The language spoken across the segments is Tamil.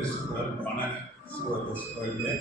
கிறிஸ்துவருமான சகோதரர்களே,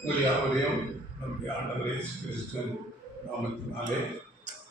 உங்கள் யாவரையும் நம்முடைய ஆண்டவர் இயேசு கிறிஸ்துவின் நாமத்தினாலே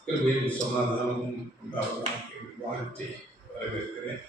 கிருபையும் சமாதானமும் உண்டாவதாக வாழ்த்தி வரவேற்கிறேன்.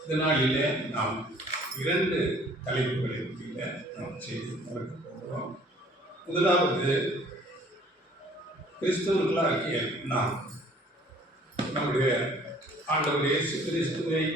இந்த நாளிலே நாம் 2 தலைப்புகளின் கீழே நாம் செய்து பார்க்க போகிறோம். முதலாவது, கிறிஸ்தவர்களாகிய நாம் நம்முடைய ஆண்டவர் இயேசு கிறிஸ்துவை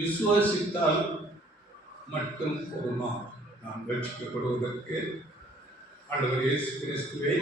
விசுவாசித்தால் மட்டும் போதுமா நாம் ரட்சிக்கப்படுவதற்கு? ஆண்டவர் இயேசு கிறிஸ்துவை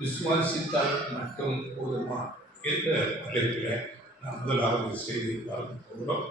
விசுவாசித்தால் மட்டும் போதுமா என்ற தலைப்பில் நாம் முதலாவது செய்தி பார்க்க போகிறோம்.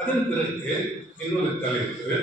அதன் பிறகு இன்னொரு தலைப்பு,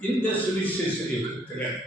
இந்த சுவிசேஷ இயக்கத்தில்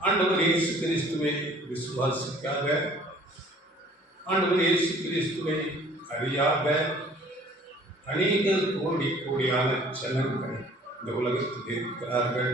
ஆண்டவர் இயேசு கிறிஸ்துவை விசுவாசிக்காத, ஆண்டவர் இயேசு கிறிஸ்துவை அறியாத அநேக கோடியான ஜனங்கள் இந்த உலகத்தில் இருக்கிறார்கள்.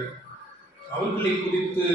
அவர்களை குறித்து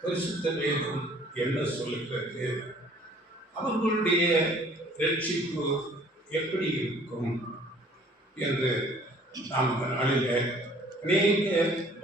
பரிசுத்த வேதம் என்ன சொல்லுகிறது? அவர்களுடைய ரட்சிப்பு எப்படி இருக்கும் என்று நாம் இந்த நாளில் அநேக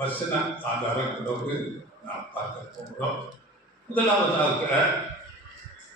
வசன ஆதாரங்களோடு நாம் பார்க்க போகிறோம். முதலாவதாக,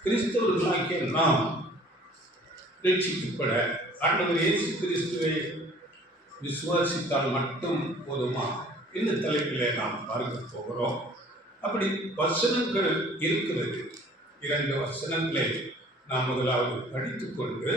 கிறிஸ்தவர்களாகிய நாம் ரட்சிக்கப்பட ஆண்டவர் இயேசு கிறிஸ்துவை விசுவாசித்தால் மட்டும் போதுமா? இந்த தலைப்பில் நாம் பார்க்க போகிறோம். அப்படி வசனங்கள் இருக்கிறது. 2 வசனங்களை நாம் முதலாவது படித்துக்கொண்டு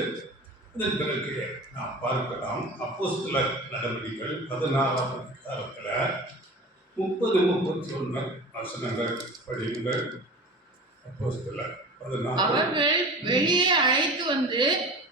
அதன் பிறகு நாம் பார்க்கலாம். அப்போஸ்தலர் நடவடிக்கைகள் 16ஆம் அதிகாரத்தில் 30-31 வசனங்கள் படியுங்கள். அப்போஸ்தலர் 16. அவர்கள் வெளியே அழைத்து வந்து,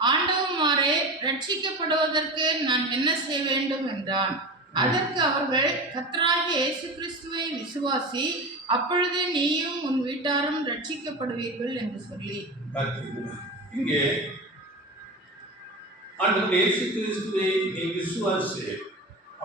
ஆண்டவமாரே, ரட்சிக்கப்படுவதற்கு நான் என்ன செய்ய வேண்டும் என்றான். அதற்கு அவர்கள், கர்த்தராகிய இயேசு கிறிஸ்துவை விசுவாசி, அப்பொழுது நீயும் உன் வீட்டாரும் ரட்சிக்கப்படுவீர்கள் என்று சொல்லி. இங்கே ஆண்டவர் இயேசு கிறிஸ்துவை நீ விசுவாசி,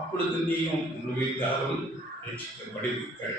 அப்பொழுது நீயும் உன் வீட்டாரும் ரட்சிக்கப்படுவீர்கள்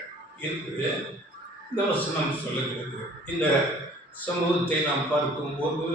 என்று இந்த வசனம் சொல்லுகிறது. இந்த சமூகத்தை நாம் பார்க்கும்போது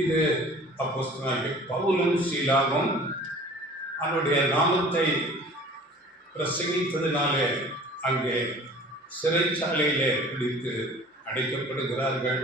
இது அப்போஸ்தலனாகிய பவுலும் சீலாவும் அவருடைய நாமத்தை பிரசங்கித்ததினாலே அங்கே சிறைச்சாலையிலே பிடித்து அடைக்கப்படுகிறார்கள்.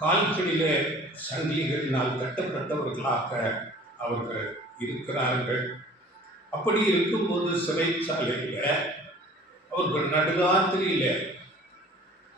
கால்களிலே சங்கிலிகளினால் கட்டப்பட்டவர்களாக அவர்கள் இருக்கிறார்கள். அப்படி இருக்கும்போது சிறைச்சாலையில் அவர்கள் நடுராத்திரியிலே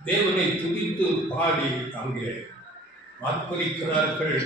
தேவனை துதித்து பாடி அங்கே ஆர்ப்பரிக்கிறார்கள்.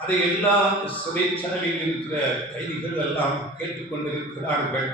அதை எல்லா சிறைச்சாலையில் இருக்கிற கைதிகள் எல்லாம் கேட்டுக்கொண்டிருக்கிறார்கள்.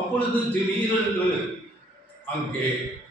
அப்பொழுது திடீரென்று அங்கே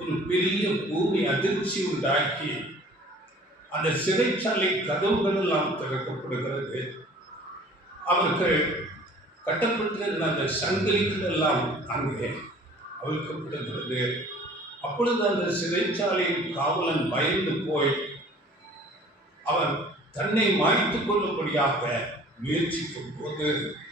ஒரு பெரிய பூமி அதிர்ச்சி உண்டாக்கி அந்த சிறைச்சாலை கதவுகள் எல்லாம் திறக்கப்படுகிறது. அவர்கள் கட்டப்பட்டிருந்த அந்த சங்கிலிகள் எல்லாம் அங்கே அவிழ்க்கப்படுகிறது. அப்பொழுது அந்த சிறைச்சாலையின் காவலன் பயந்து போய் அவன் தன்னை மாய்த்துக் கொள்ளும்படியாக முயற்சிக்கும் போது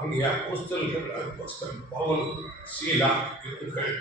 அங்கே அப்போஸ்தலன் பவுல் சீலா இவர்கள்,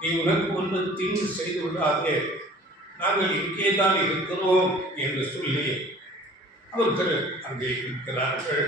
நீ உனக்கு ஒன்று தீங்கு செய்து விடாதே, நாங்கள் இங்கே தான் இருக்கிறோம் என்று சொல்லி அவர்கள் அங்கே இருக்கிறார்கள்.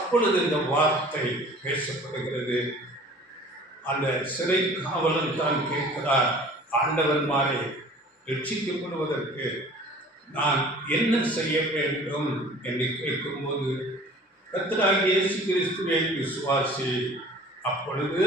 அப்பொழுது இந்த வார்த்தை பேசப்படுகிறது. அந்த சிறை காவலன் தான் கேட்கிறார், ஆண்டவன்மாரே, ரட்சிக்கப்படுவதற்கு நான் என்ன செய்ய வேண்டும் என்று கேட்கும்போது, கர்த்தராகிய இயேசு கிறிஸ்துவை விசுவாசி, அப்பொழுது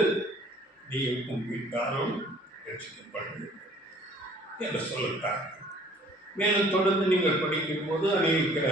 நீ உன் வீட்டாரும் ரட்சிக்கப்படுவீர்கள் என்று சொல்லுகிறார். மேலும் தொடர்ந்து நீங்கள் படிக்கும்போது அநேக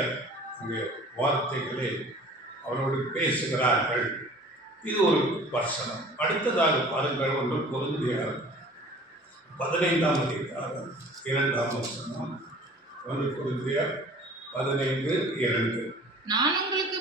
அங்கே வார்த்தைகளை அவரோடு பேசுகிறார்கள். இது ஒரு வசனம். அடுத்ததாக பாருங்கள், 1 கொரிந்தியர் 15ஆம் அதிகாரம் 2ஆம் வசனம். 1 கொரிந்தியர் 15:2. நான் உங்களுக்கு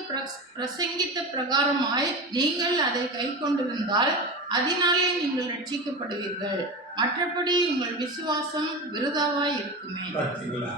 பிரசங்கித்த பிரகாரமாய் நீங்கள் அதை கை கொண்டிருந்தால் அதனாலே நீங்கள் ரட்சிக்கப்படுவீர்கள், மற்றபடி உங்கள் விசுவாசம் விருதாவாய் இருக்குமே. பார்த்தீங்களா?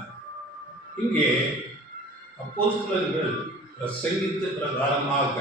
இங்கே அப்போஸ்தலர்கள் பிரசங்கித்த பிரகாரமாக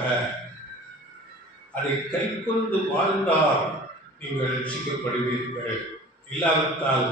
அதை கை கொண்டு வாழ்ந்தால் நீங்கள் ரட்சிக்கப்படுவீர்கள், இல்லாவிட்டால்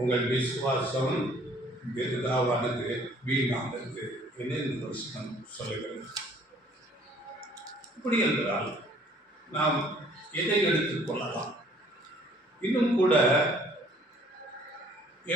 உங்கள் விசுவாசம் விருதாவானது வீணானது என்று இந்த வசனம் சொல்லுகிறது. இப்படி என்றால் நாம் எதை எடுத்துக் கொள்ளலாம்? இன்னும் கூட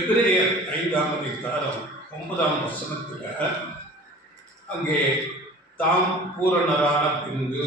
எபிரேயர் 5ஆம் அதிகாரம் 9ஆம் வசனத்தில் அங்கே தாம் பூரணரான பின்பு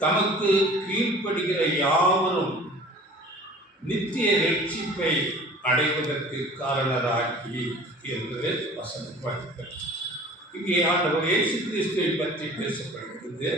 தமக்கு கீழ்ப்படுகிற யாவரும் நித்திய ரட்சிப்பை அடைவதற்கு காரணராகி என்று வசனம் வருகிறது. இங்கே ஆண்டவர் இயேசு கிறிஸ்துவை பற்றி பேசப்படுகிறது.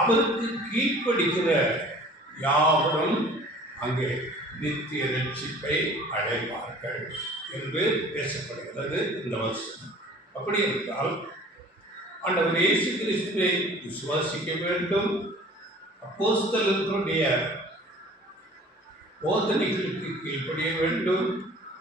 அவருக்கு கீழ்ப்படுகிற யாவரும் அங்கே நித்திய ரட்சிப்பை அடைவார்கள் என்று பேசப்படுகிறது இந்த வருஷம். அப்படி என்றால் ஆண்டவர் இயேசு கிறிஸ்துவை விசுவாசிக்க வேண்டும். அப்போஸ்தலர்களுடைய போதனைகளுக்கு கீழ்ப்படிய வேண்டும்.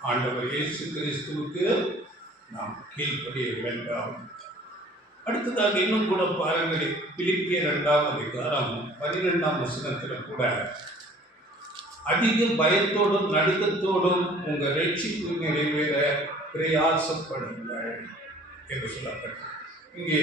ஆண்டவர் இயேசு கிறிஸ்துவுக்கு நாம் கீழ்ப்படிய வேண்டும். அடுத்ததாக இன்னும் கூட பாருங்கள், பிலிப்பியர் 2ஆம் அதிகாரம் 12ஆம் வசனத்தில் கூட அதிக பயத்தோடும் நடுக்கத்தோடும் உங்கள் ரட்சிப்பு நிறைவேற பிரயாசப்படுங்கள் என்று சொல்லப்பட்டது. இங்கே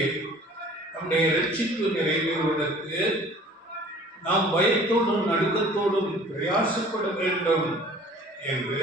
நம்முடைய ரட்சிப்பு நிறைவேறுவதற்கு நாம் பயத்தோடும் நடுக்கத்தோடும் பிரயாசப்பட வேண்டும் என்று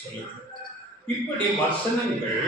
சொல்லுகிறது. இப்படி வசனங்கள்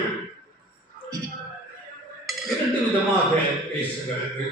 இரண்டு விதமாக பேசுகிறது.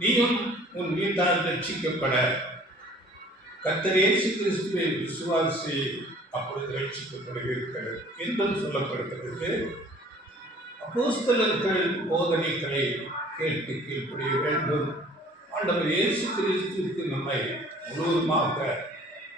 நீயும் உன் வீட்டால் ரட்சிக்கப்பட கர்த்தர் இயேசு கிறிஸ்துவை விசுவாசி, அப்பொழுது ரட்சிக்கப்படுவீர்கள் என்றும் சொல்லப்படுகிறது. அப்போஸ்தலர்கள் போதனைகளை கேட்டு கீழ்ப்படிய வேண்டும். ஆண்டவர் இயேசு கிறிஸ்துவுக்கு நம்மை முழுவதுமாக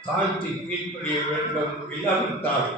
தாழ்த்தி கீழ்ப்படிய வேண்டும். இல்லாவிட்டால்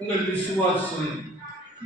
உங்கள் விசுவாசம்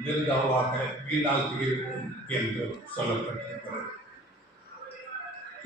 விருதாவாக வீணாகி இருக்கும் என்று சொல்லப்பட்டிருக்கிறது.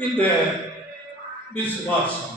இந்த விசுவாசம்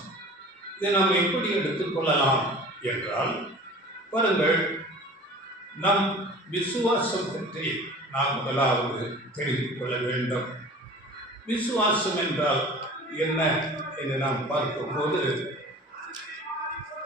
இதை நாம் எப்படி எடுத்துக்கொள்ளலாம் என்றால், பாருங்கள், நம் விசுவாசம் பற்றி நாம் முதலாவது தெரிந்து கொள்ள வேண்டும். விசுவாசம் என்றால் என்ன என்று நாம் பார்க்கும்போது,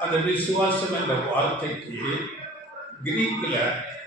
அந்த விசுவாசம் என்ற வார்த்தைக்கு கிரீக்கில்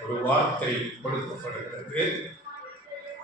ஒரு வார்த்தை கொடுக்கப்படுகிறது.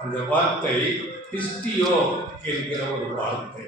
அந்த வார்த்தை பிஸ்டியோ என்கிற ஒரு வார்த்தை.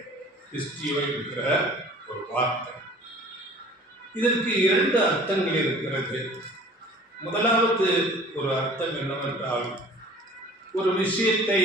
பிஸ்டியோ என்கிற ஒரு வார்த்தை. இதற்கு இரண்டு அர்த்தங்கள் இருக்கிறது. முதலாவது ஒரு அர்த்தம் என்னவென்றால், ஒரு விஷயத்தை,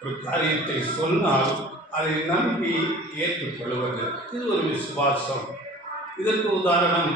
ஒரு காரியத்தை சொன்னால் அதை நம்பி ஏற்றுக்கொள்வது, இது ஒரு விசுவாசம். இதற்கு உதாரணம்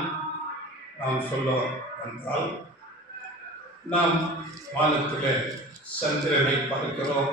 நாம் சொல்ல வந்தால், நாம் வானத்தில் சந்திரனை பார்க்கிறோம்.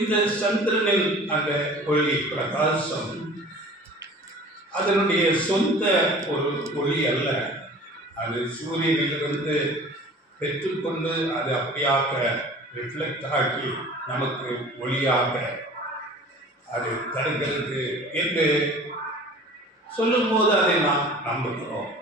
இந்த சந்திரனில் அந்த ஒளி பிரகாசம் அதனுடைய சொந்த ஒரு ஒளி அல்ல. அது சூரியனிலிருந்து பெற்றுக்கொண்டு அது அப்படியாக ரிஃப்ளெக்ட் ஆகி நமக்கு ஒளியாக அது தருகிறது என்று சொல்லும்போது அதை நாம் நம்புகிறோம்.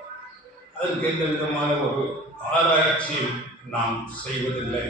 அதற்கு எந்த விதமான ஒரு ஆராய்ச்சியும் நாம் செய்வதில்லை.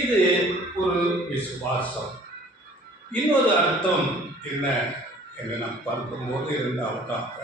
இது ஒரு விசுவாசம். இன்னொரு அர்த்தம் என்ன என்று நாம் பார்க்கும்போது, இரண்டாவதாக,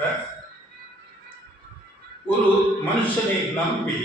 ஒரு மனுஷனை நம்பி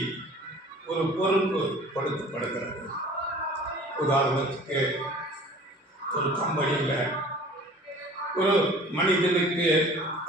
ஒரு பொறுப்பு கொடுக்கப்படுகிறது. உதாரணத்துக்கு, ஒரு கம்பெனியில் ஒரு மனிதனுக்கு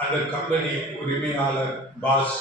அந்த கம்பெனி உரிமையாளர் பாஸ்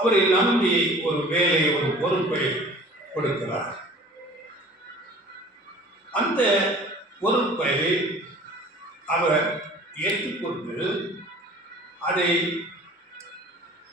அவரை நம்பி ஒரு வேலையை, ஒரு பொறுப்பை கொடுக்கிறார். அந்த பொறுப்பை அவர் ஏற்றுக்கொண்டு அதை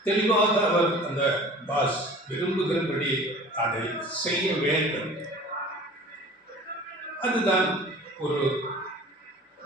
தெளிவாக அவர் அந்த பாஸ் விரும்புகிறபடி அதை செய்ய வேண்டும். அதுதான் ஒரு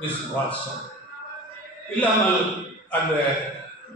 விசுவாசம். இல்லாமல் அந்த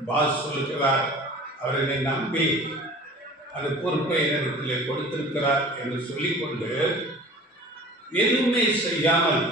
பாஸ் சொல்லுகிறார், அவரை நம்பி அந்த பொறுப்பை இடத்தில் கொடுத்திருக்கிறார் என்று சொல்லிக்கொண்டு எதுவுமே செய்யாமல்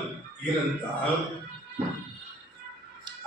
இருந்தால்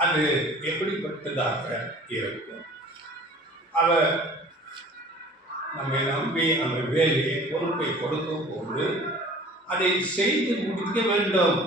அது எப்படிப்பட்டதாக இருக்கும்? அவர் நம்மை நம்பி அந்த வேலையை, பொறுப்பை கொடுக்கும் போது அதை செய்து முடிக்க வேண்டும்.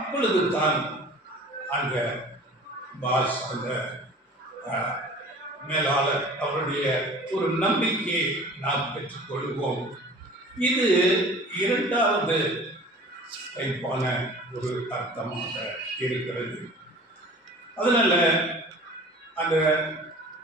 அப்பொழுது தான் அந்த பாஸ், அந்த மேலாளர் அவருடைய ஒரு நம்பிக்கையை நாம் பெற்றுக்கொள்வோம். இது இரண்டாவது டைப்பான ஒரு அர்த்தமாக இருக்கிறது. அதனால அந்த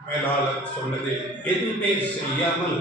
மேலாளர் சொன்னது எதுவுமே செய்யாமல்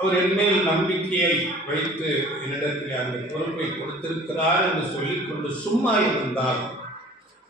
அவர் என்மேல் நம்பிக்கையை வைத்து என்னிடத்தில் அந்த பொறுப்பை கொடுத்திருக்கிறார் என்று சொல்லிக்கொண்டு சும்மா இருந்தால்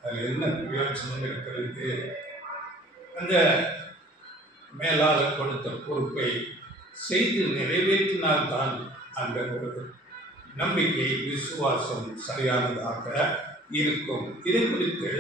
அதில் என்ன பிரயோஜனம் இருக்கிறது? அந்த மேலாளர் கொடுத்த பொறுப்பை செய்து நிறைவேற்றினால்தான் அந்த ஒரு நம்பிக்கை, விசுவாசம் சரியானதாக இருக்கும். இதை குறித்து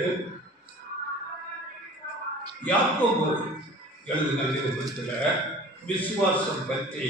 யாக்கோபு எழுதின நிருபத்தில் விசுவாசம் பற்றி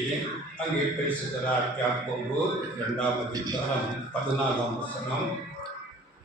அங்கே பேசுகிறார். யாக்கோபு 2ஆம் அதிகாரம் 14ஆம் வசனம்.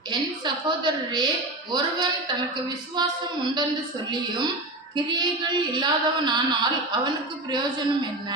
என் சகோதரரே, ஒருவன் தனக்கு விசுவாசம் உண்டென்று சொல்லியும் கிரியைகள் இல்லாதவனானால் அவனுக்கு பிரயோஜனம் என்ன?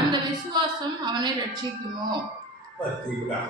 அந்த விசுவாசம் அவனை ரட்சிக்குமோ? பார்த்தீங்களா?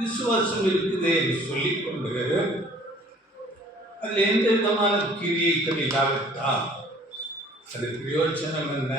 விசுவாசம் இருக்குது என்று சொல்லிக்கொண்டு அதில் எந்த விதமான கிரியைகள் இல்லாவிட்டால் அது பிரயோஜனம் என்ன?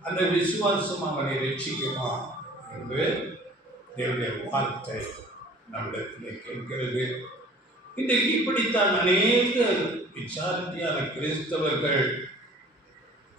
அந்த விசுவாசம் அவனை ரட்சிக்குமா என்று தேவனுடைய வார்த்தை நம்மிடத்தில் கேட்கிறது. இன்றைக்கு இப்படித்தான் அநேக விசாரணையான கிறிஸ்தவர்கள்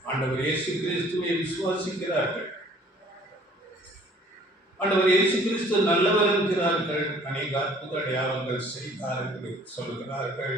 ஆண்டவர் இயேசு கிறிஸ்துவை விசுவாசிக்கிறார்கள். ஆண்டவர் இயேசு கிறிஸ்து நல்லவர் என்கிறார்கள். அநேக அற்புத அடையாளங்கள் செய்தார் என்று சொல்கிறார்கள்.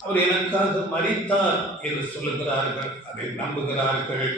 அவர் எனக்காக மரித்தார் என்று சொல்லுகிறார்கள். அதை நம்புகிறார்கள்.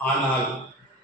ஆனால்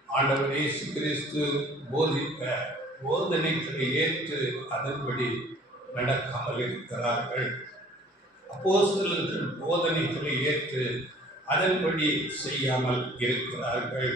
ஆண்டவர் இயேசு கிறிஸ்து போதித்த போதனைகளை ஏற்று அதன்படி நடக்காமல் இருக்கிறார்கள். அப்போஸ்தலர்கள் போதனைகளை ஏற்று அதன்படி செய்யாமல் இருக்கிறார்கள்.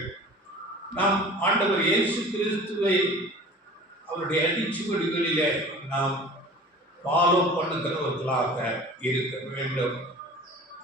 நாம் ஆண்டவர் இயேசு கிறிஸ்துவை அவருடைய அடிச்சுவடிகளிலே நாம் ஃபாலோ பண்ணுகிறவர்களாக இருக்க வேண்டும்.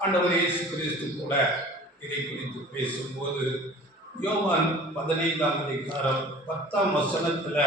ஆண்டவர் இயேசு கிறிஸ்து கூட இதை குறித்து பேசும்போது யோவான் 15ஆம் அதிகாரம் 10ஆம் வசனத்தில்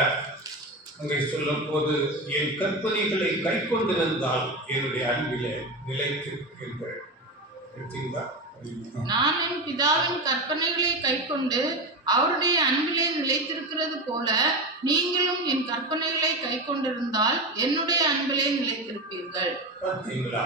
அங்கே சொல்லும் போது, என் கற்பனைகளை கை கொண்டிருந்தால் என்னுடைய அன்பிலே நிலைத்திருப்பீர்கள். நான் என் பிதாவின் கற்பனைகளை கைக்கொண்டு அவருடைய அன்பிலே நிலைத்திருக்கிறது போல நீங்களும் என் கற்பனைகளை கை கொண்டிருந்தால் என்னுடைய அன்பிலே நிலைத்திருப்பீர்கள். பார்த்தீங்களா?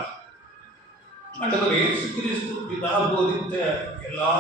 ஆண்டவர் இயேசு கிறிஸ்து பிதா போதித்த எல்லா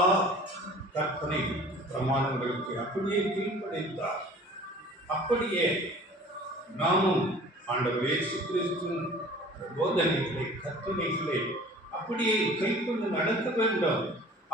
கற்பனை பிரமாணங்களுக்கு அப்படியே கீழ்ப்படைந்தார். அப்படியே நாமும் ஆண்டவர் இயேசு கிறிஸ்துவின் போதனைகளை, கற்பனைகளை அப்படியே கைக்கொண்டு நடக்க வேண்டும்.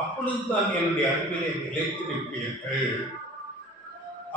அப்பொழுதுதான் என்னுடைய அன்பிலே நிலைத்திருப்பீர்கள்.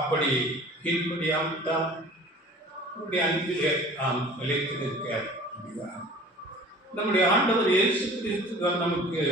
அப்படி கீழ்ப்படியாவிட்டால் நம்முடைய அன்பிலே நாம் நிலைத்திருக்க முடியாது. நம்முடைய ஆண்டவர் இயேசு கிறிஸ்து தான் நமக்கு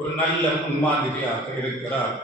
ஒரு நல்ல முன்மாதிரியாக இருக்கிறார்.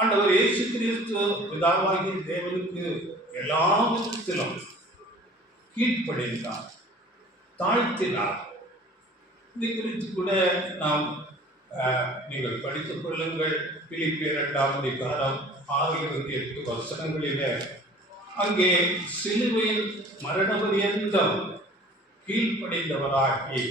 ஆண்டவர் இயேசு கிறிஸ்து பிதாவாகிய தேவனுக்கு எல்லா விதத்திலும் கீழ்ப்படைந்தார், தாழ்த்தினார். இது குறித்து கூட நாம் நீங்கள் படித்துக் கொள்ளுங்கள். பிலிப்பியர் 2ஆம் அதிகாரம் 6-8 வசனங்களிலே அங்கே சிலுவையில் மரண பரியந்தம் கீழ்ப்படைந்தவராகி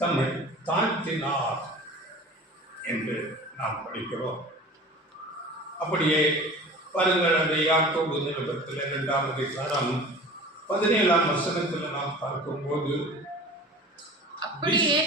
தம்மை தாழ்த்தினார் என்று நாம் படிக்கிறோம். அப்படியே பாருங்கள், அந்த யாக்கோபு நிருபத்தில் 2ஆம் அதிகாரம் 17ஆம் வசனத்தில் நாம் பார்க்கும்போது, அப்படியே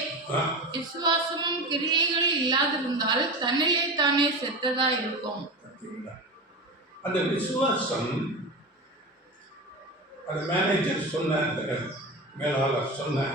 விசுவாசமும் கிரியைகள் இல்லாதிருந்தால் தன்னிலே தானே செத்ததா இருக்கும். அந்த விசுவாசம், அந்த மேனேஜர் சொன்ன, மேலாளர் சொன்ன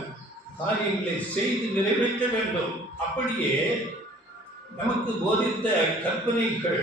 காரியங்களை செய்து நிறைவேற்ற வேண்டும். அப்படியே நமக்கு போதித்த கற்பனைகள்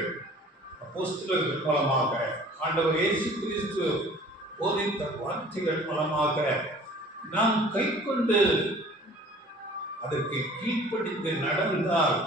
அப்போஸ்தலர்கள் மூலமாக, ஆண்டவர் இயேசு கிறிஸ்து போதித்த வார்த்தைகள் மூலமாக நாம் கைக்கொண்டு அதற்கு கீழ்ப்படிந்து நடந்தால்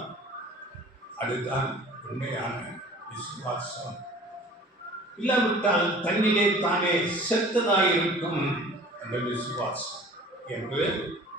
அதுதான் உண்மையான விசுவாசம். இல்லாவிட்டால் தன்னிலே தானே செத்ததாயிருக்கும் அந்த விசுவாசம் என்று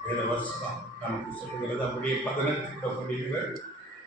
வேதவசனம் நமக்கு சொல்கிறது. அப்படியே 18 படிகள்.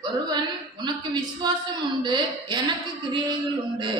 ஒருவன் உனக்கு விசுவாசம் உண்டு, எனக்கு கிரியைகள் உண்டு.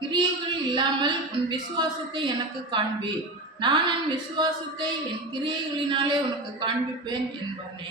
கிரியைகள் இல்லாமல் உன் விசுவாசத்தை எனக்கு காண்பி. நான் என் விசுவாசத்தை என் கிரியைகளினாலே உனக்கு காண்பிப்பேன் என்பானே.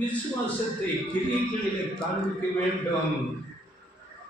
விசுவாசத்தை கிரியைகளிலே காண்பிக்க வேண்டும்.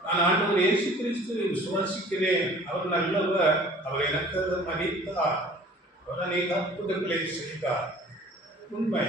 நான் ஆண்டவர் இயேசு கிறிஸ்துவை விசுவாசிக்கிறேன், அவர் நல்லவர், அவர் எனக்காக மரித்தார், அவர் அநேக அற்புதங்களை செய்தார், உண்மை.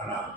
ஆனால்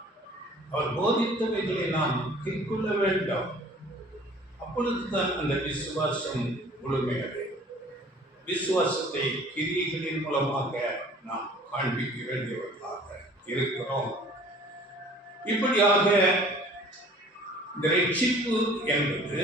அவர் போதித்தவைகளை நாம் கைக்கொள்ள வேண்டும். அப்பொழுதுதான் அந்த விசுவாசம் முழுமையது. விசுவாசத்தை கிரியைகளின் மூலமாக நாம் காண்பிக்க வேண்டியவர்களாக இருக்கிறோம். இப்படியாக இந்த ரட்சிப்பு என்பது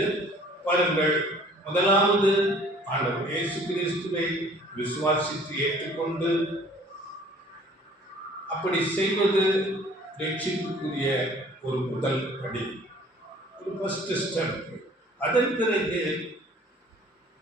பாருங்கள், முதலாவது ஆண்டவர் இயேசு கிறிஸ்துவை விசுவாசித்து ஏற்றுக்கொண்டு அப்படி செய்வது ரட்சிப்புக்குரிய ஒரு முதல் படி, ஒரு ஃபர்ஸ்ட் ஸ்டெப். அதன் பிறகு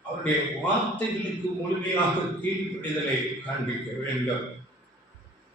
அவருடைய வார்த்தைகளுக்கு முழுமையாக கீழ்ப்படிதலை காண்பிக்க வேண்டும்.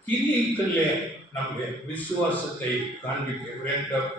கிரியைகளிலே நம்முடைய விசுவாசத்தை காண்பிக்க வேண்டும்.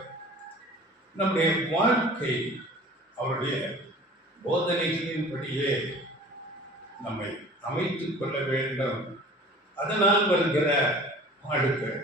நம்முடைய வாழ்க்கை அவருடைய போதனைகளின்படியே நம்மை அமைத்துக் கொள்ள வேண்டும். அதனால் வருகிற பாடுகள்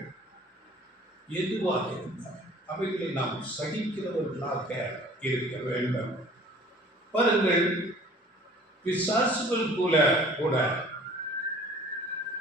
எதுவாக இருந்தால் அவைகளை நாம் சகிக்கிறவர்களாக இருக்க வேண்டும். பாருங்கள், பிசாசுகள் கூட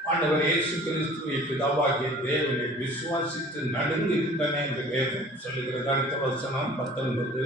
ஆண்டவர் இயேசு கிறிஸ்துவை பிதாவாகிய தேவனை விசுவாசித்து நடுங்குகின்றன என்று வேதம் சொல்லுகிறது. அடுத்த வசனம் 19.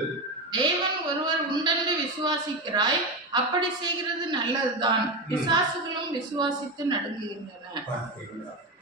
தேவன் ஒருவர் உண்டென்று விசுவாசிக்கிறாய், அப்படி செய்கிறது நல்லதுதான். பிசாசுகளும் விசுவாசித்து நடுங்குகின்றன.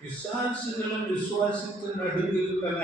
பிசாசுகளும் விசுவாசித்து நடுங்குகின்றன.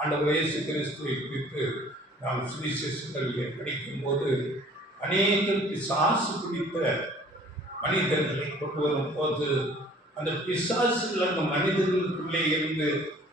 ஆண்டவர் இயேசு கிறிஸ்துவை குறித்து நாம் சுவிசேஷங்களிலே படிக்கும் போது அநேக பிசாசு பிடித்த மனிதர்களை கொண்டு வரும் போது அந்த பிசாசுகள் அந்த மனிதர்களுக்குள்ளே இருந்து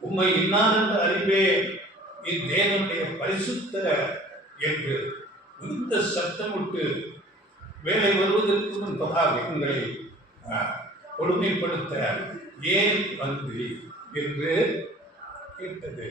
உம்மை இன்னாரென்று அறிவே, தேவனுடைய பரிசுத்த என்று இந்த சத்தமிட்டு வேலை வருவதற்கு முன்பதாக எங்களை கொடுமைப்படுத்த ஏன் வந்து என்று கேட்டது.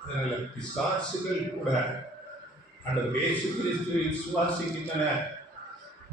அதனால பிசாசுகள் கூட ஆண்டவர் இயேசு கிறிஸ்துவை விசுவாசிக்கின்றன,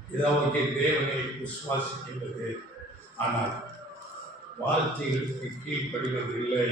பிதாவாகிய தேவனை விசுவாசிக்கின்றது. ஆனால் வார்த்தைகளுக்கு கீழ்ப்படுவதில்லை.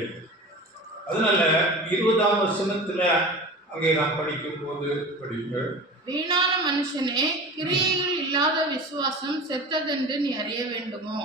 அதனால 20ஆம் வசனத்துல அங்கே நாம் படிக்கும் போது படிங்கள், வீணான மனுஷனே, கிரியைகள் இல்லாத விசுவாசம் செத்ததென்று நீ அறிய வேண்டுமோ.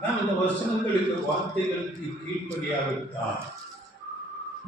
நாம் இந்த வசனங்களுக்கு வார்த்தைகளுக்கு கீழ்ப்படியாவிட்டால்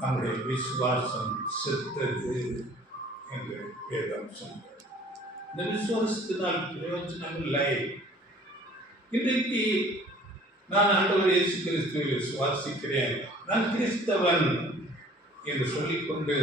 நம்முடைய விசுவாசம் செத்தது என்று வேதம் சொல்கிறது. இந்த விசுவாசத்தினால் பிரயோஜனம் இல்லை. இன்றைக்கு நான் ஆண்டவர் இயேசு கிறிஸ்துவை விசுவாசிக்கிறேன், நான் கிறிஸ்தவன் என்று சொல்லிக்கொண்டு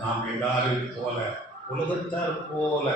நாம் எல்லாரும் போல உலகத்தார் போல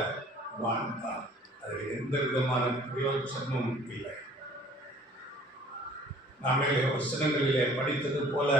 வாழ்ந்தால் அதில் எந்த விதமான பிரயோஜனமும் இல்லை. நாம் வசனங்களிலே படித்தது போல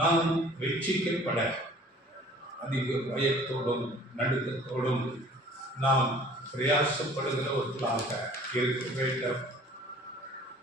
நாம் ரட்சிக்கப்பட அதிக பயத்தோடும் நடுக்கத்தோடும் நாம் பிரயாசப்படுகிறவர்களாக இருக்க வேண்டும்.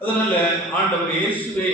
அதனால ஆண்டவர் இயேசுவை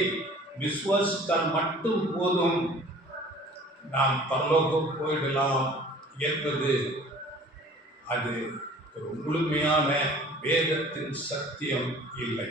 விசுவாசித்தால் மட்டும் போதும் நாம் பரலோகம் போயிடலாம் என்பது அது ஒரு முழுமையான வேதத்தின் சத்தியம் இல்லை.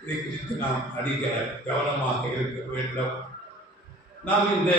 இதை குறித்து நாம் அதிக கவனமாக இருக்க வேண்டும். நாம் இந்த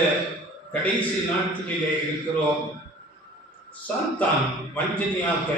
கடைசி நாட்களிலே இருக்கிறோம். சாத்தான் வஞ்சனையாக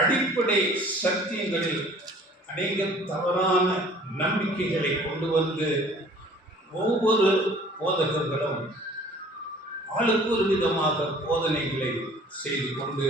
அடிப்படை சத்தியங்களில் அநேக தவறான நம்பிக்கைகளை கொண்டு வந்து ஒவ்வொரு போதகர்களும் ஆளுக்கு ஒரு விதமாக போதனைகளை செய்து கொண்டு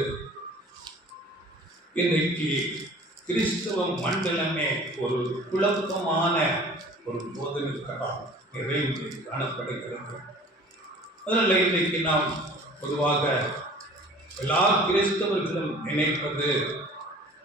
இன்றைக்கு கிறிஸ்தவ மண்டலமே ஒரு குழப்பமான ஒரு போதனைக்காக நிறைந்து காணப்படுகிறது. அதனால் இன்றைக்கு நாம் பொதுவாக எல்லா கிறிஸ்தவர்களும் நினைப்பது,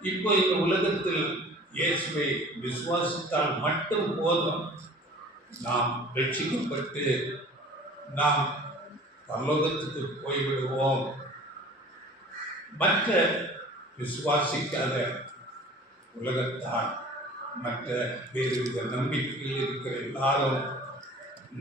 இப்போ இந்த உலகத்தில் இயேசுவை விசுவாசித்தால் மட்டும் போதும், நாம் ரட்சிக்கப்பட்டு நாம் பரலோகத்துக்கு போய்விடுவோம். மற்ற விசுவாசிக்காத உலகத்தார், மற்ற வேறு வித நம்பிக்கையில் இருக்கிற எல்லாரும்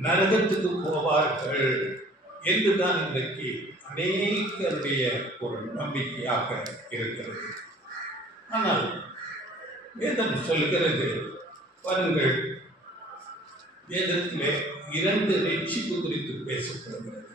நரகத்துக்கு போவார்கள் என்றுதான் இன்றைக்கு அநேகருடைய ஒரு நம்பிக்கையாக இருக்கிறது. ஆனால் வேதம் சொல்கிறது பாருங்கள், வேதத்திலே 2 ரட்சிப்பு குறித்து பேசப்படுகிறது.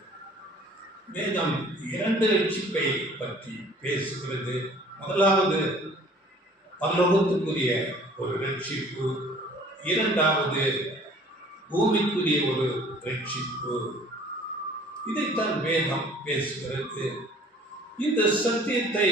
வேதம் 2 ரட்சிப்பை பற்றி பேசுகிறது. முதலாவது பரலோகத்துக்குரிய ஒரு ரட்சிப்பு, இரண்டாவது பூமிக்குரிய ஒரு ரட்சிப்பு. இதைத்தான் வேதம் பேசுகிறது. இந்த சத்தியத்தை,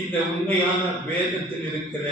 இந்த உண்மையான வேதத்தில் இருக்கிற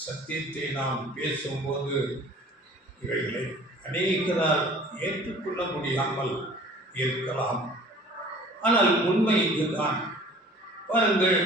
சத்தியத்தை நாம் பேசும்போது இவைகளை அநேகரால் ஏற்றுக்கொள்ள முடியாமல் இருக்கலாம். ஆனால் உண்மை இதுதான். பாருங்கள்,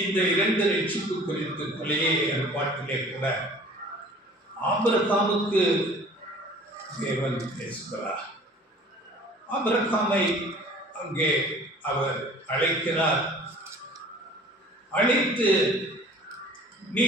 இந்த 2 ரட்சிப்பு குறித்து பழைய ஏற்பாட்டிலே கூட ஆபிரகாமுக்கு தேவன் பேசுகிறார். ஆபிரகாமை அங்கே அவர் அழைக்கிறார். அழைத்து, நீ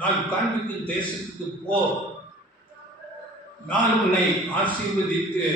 நான் காண்பிக்கும் தேசத்துக்கு போ, நான் உன்னை ஆசீர்வதித்து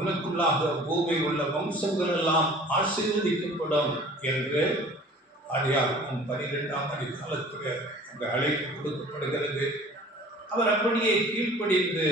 உனக்குள்ளாக பூமியில் உள்ள வம்சங்கள் எல்லாம் ஆசீர்வதிக்கப்படும் என்று ஆதியாகமம் 12ஆம் அதிகாரத்தில் அந்த அழைப்பு கொடுக்கப்படுகிறது. அவர் அப்படியே கீழ்ப்படிந்து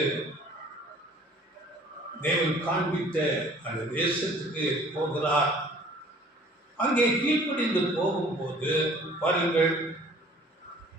தேவன் காண்பித்த அந்த தேசத்துக்கு போகிறார். அங்கே கீழ்ப்படிந்து போகும்போது பாருங்கள்,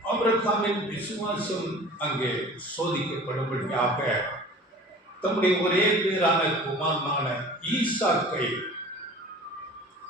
ஆபிரகாமின் விசுவாசம் அங்கே சோதிக்கப்படும்படியாக தம்முடைய ஒரே பேரான குமாரனான ஈசாக்கை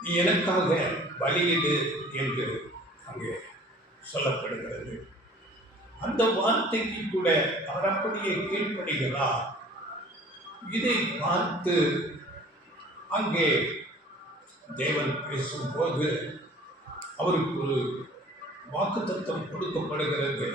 நீ எனக்காக பலியிடு என்று அங்கே சொல்லப்படுகிறது. அந்த வார்த்தைக்கு கூட அவர் அப்படியே கீழ்ப்படுகிறார். இதை பார்த்து அங்கே தேவன் பேசும்போது அவருக்கு ஒரு வாக்குத்தத்தம் கொடுக்கப்படுகிறது.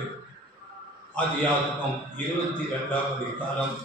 ஆதியாகமம் 22ஆம் அதிகாரம்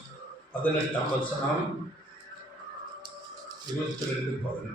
18ஆம் வசனம், 22:18.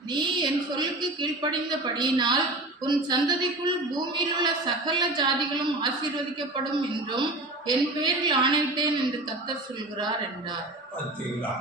நீ என் சொல்லுக்கு கீழ்ப்படிந்தபடியினால் உன் சந்ததிக்குள் பூமியில் உள்ள சகல ஜாதிகளும் ஆசீர்வதிக்கப்படும் என்றும் என் பேரில் ஆணையிட்டேன் என்று கர்த்தர் சொல்கிறார் என்றார். பார்த்தீங்களா?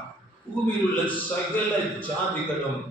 பூமியில் உள்ள சகல ஜாதிகளும்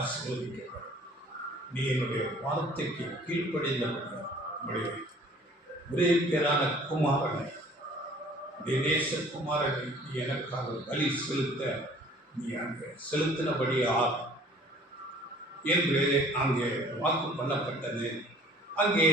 ஆசீர்வதிக்கப்படும். நீ என்னுடைய வார்த்தைக்கு கீழ்ப்படிந்தபடிய ஒரே பேரான குமாரனை, தேசகுமாரனை நீ எனக்காக பலி செலுத்த நீ அங்கே செலுத்தினபடியால் என்று அங்கே வாக்கு பண்ணப்பட்டது. அங்கே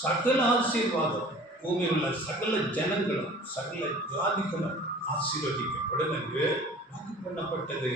சகல ஆசீர்வாதம், பூமியில் உள்ள சகல ஜனங்களும் சகல ஜாதிகளும் ஆசீர்வதிக்கப்படும் என்று வாக்கு பண்ணப்பட்டது.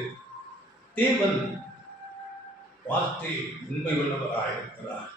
தேவன் வார்த்தை உண்மை உள்ளவராயிருக்கிறார்.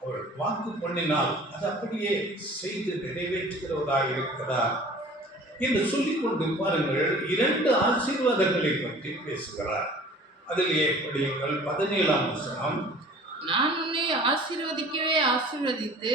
அவர் வாக்கு பண்ணினால் அது அப்படியே செய்து நிறைவேற்றுகிறவராயிருக்கிறார் என்று சொல்லிக்கொண்டு பாருங்கள், 2 ஆசீர்வாதங்களை பற்றி பேசுகிறார். அதில் படியுங்கள் 17ஆம் வசனம். நான் உன்னை ஆசீர்வதிக்கவே ஆசீர்வதித்து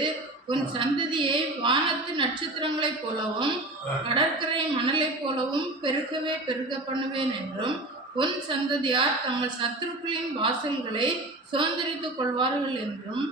உன் சந்ததியை வானத்து நட்சத்திரங்களைப் போலவும் கடற்கரை மணலைப் போலவும் பெருகவே பெருக பண்ணுவேன் என்றும் உன் சந்ததியார் தங்கள் சத்துருக்களின் வாசல்களை சுதந்திரித்துக் கொள்வார்கள் என்றும்.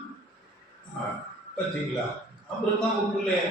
பார்த்தீங்களா? ஆபிரகாமுக்குள்ளே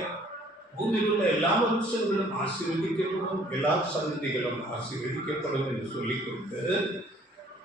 பூமியில் உள்ள எல்லா வம்சங்களும் ஆசீர்வதிக்கப்படும், எல்லா சந்ததிகளும் ஆசீர்வதிக்கப்படும் என்று சொல்லிக்கொண்டு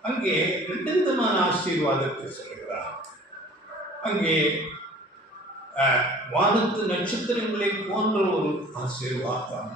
அங்கே 2 விதமான ஆசீர்வாதத்தை சொல்கிறார். அங்கே வானத்து நட்சத்திரங்களை போன்ற ஒரு ஆசீர்வாதம்,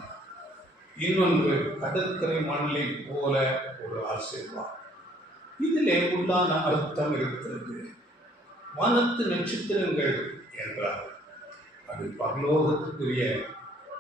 இன்னொன்று கடற்கரை மணலை போல ஒரு ஆசீர்வாதம். இதிலே உள்ளான அர்த்தம் இருக்கிறது. வானத்து நட்சத்திரங்கள் என்றால் அது பரலோகத்துக்குரிய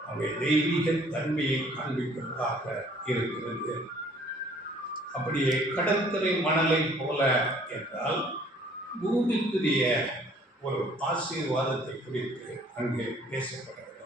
அவை தெய்வீக தன்மையை காண்பிப்பதாக இருக்கிறது. அப்படியே கடற்கரை மணலை போல என்றால் பூமிக்குரிய ஒரு ஆசீர்வாதத்தை குறித்து அங்கே பேசப்படுகிறது.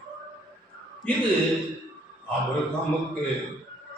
இது ஆபிரகாமுக்கு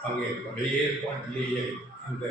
அங்கே பழைய ஏற்பாட்டிலேயே அந்த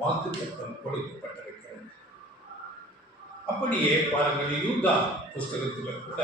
வாக்குத்தத்தம் கொடுக்கப்பட்டிருக்கிறது. அப்படியே பாருங்கள், யூதா புஸ்தகத்தில் கூட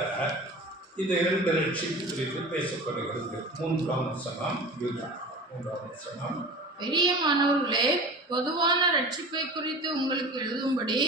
இந்த 2 ரட்சிப்பு குறித்து பேசப்படுகிறது. 3ஆம் வசனம், யூதா 3ஆம் வசனம். பெரியமானவர்களே, பொதுவான ரட்சிப்பை குறித்து உங்களுக்கு எழுதும்படி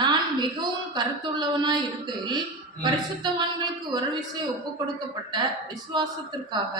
நான் மிகவும் கருத்துள்ளவனாய் இருக்கையில் பரிசுத்தவான்களுக்கு ஒரு விஷயம் ஒப்புக் கொடுக்கப்பட்ட விசுவாசத்திற்காக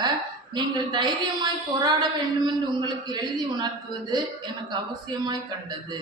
நீங்கள் தைரியமாய் போராட வேண்டும் என்று உங்களுக்கு எழுதி உணர்த்துவது எனக்கு அவசியமாய் கண்டது.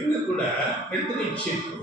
இங்க கூட ரெண்டு ரட்சிப்பு,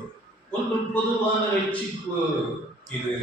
ஒன்று பொதுவான ரட்சிப்பு, இது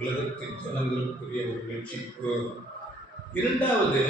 உலகத்தின் ஜனங்களுக்குரிய ஒரு ரட்சிப்பு. இரண்டாவது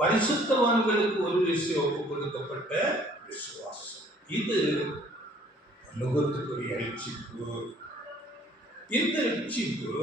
பரிசுத்தவான்களுக்கு ஒரு விஷயம் ஒப்புக் கொடுக்கப்பட்ட விசுவாசம், இது உலகத்துக்குரிய ரட்சிப்பு. இந்த ரட்சிப்பு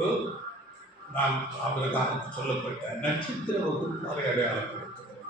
நாம் ஆபிரகாமுக்கு சொல்லப்பட்ட நட்சத்திர வகுப்பாரை அடையாளப்படுத்துகிறது.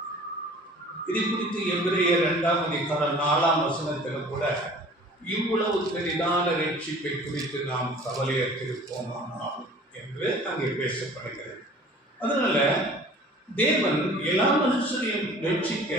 இது குறித்து எபிரேயர் 2ஆம் அதிகாரம் 4ஆம் வசனத்தில் கூட இவ்வளவு பெரிதான ரட்சிப்பை குறித்து நாம் கவலையற்றிருப்போமானால் என்று அங்கே பேசப்படுகிறது. அதனால தேவன் எல்லா மனுஷரையும் ரட்சிக்க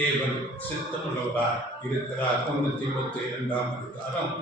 தேவன் சித்தமுள்ளவராய் இருக்கிறார். 1 தீமோத்தேயு 2ஆம் அதிகாரம்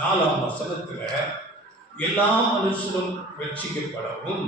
4ஆம் வசனத்துல எல்லா மனுஷரும் ரட்சிக்கப்படவும்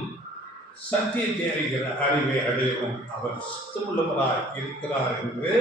சத்தியத்தை அறிகிற அறிவை அடையவும் அவர் சித்தமுள்ளவராய் இருக்கிறார் என்று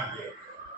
அங்கே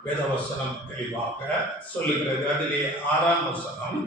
வேதவசனம் தெளிவாக சொல்லுகிறது. அதிலே 6ஆம் வசனம்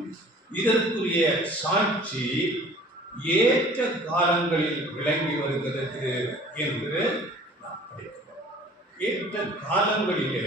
இதற்குரிய சாட்சி ஏற்ற காலங்களில் விளங்கி வருகிறது என்று நாம் படிக்கிறோம். ஏற்ற காலங்களிலே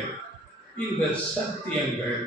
இந்த சத்தியங்கள்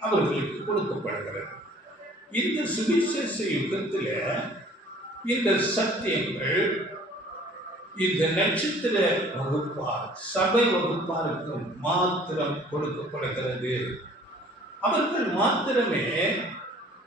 அவர்களுக்கு கொடுக்கப்படுகிறது. இந்த சுவிசேஷ யுகத்தில் இந்த சத்தியங்கள் இந்த நட்சத்திர வகுப்பார் சபை வகுப்பாருக்கும் மாத்திரம் கொடுக்கப்படுகிறது. அவர்கள் மாத்திரமே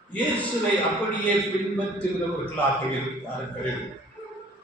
இயேசுவை அப்படியே பின்பற்றுகிறவர்களாக இருப்பார்கள்.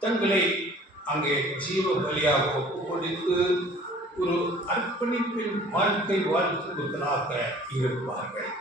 தங்களை அங்கே ஜீவ பலியாக ஒப்புக்கொடுத்து ஒரு அர்ப்பணிப்பின் வாழ்க்கை வாழ்க்கைகளாக இருப்பார்கள்.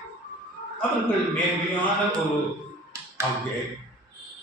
அவர்கள் மேன்மையான ஒரு அங்கே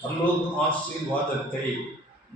பரலோக ஆசீர்வாதத்தை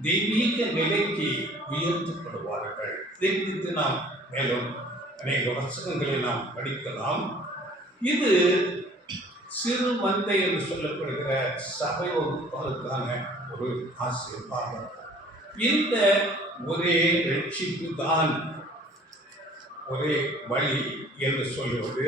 தெய்வீக நிலைக்கு உயர்த்தப்படுவார்கள். இதை குறித்து நாம் மேலும் அநேக வசனங்களை நாம் படிக்கலாம். இது சிறு மந்தை என்று சொல்லப்படுகிற சபை வகுப்பாருக்கான ஒரு ஆசீர்வாதம். இந்த ஒரே ரட்சிப்பு தான் ஒரே வழி என்று சொல்வது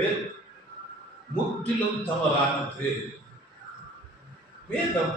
முற்றிலும் தவறானது. வேதம்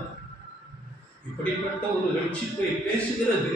இப்படிப்பட்ட ஒரு ரட்சிப்பை பேசுகிறது.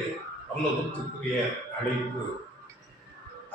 பரலோகத்துக்குரிய அழைப்பு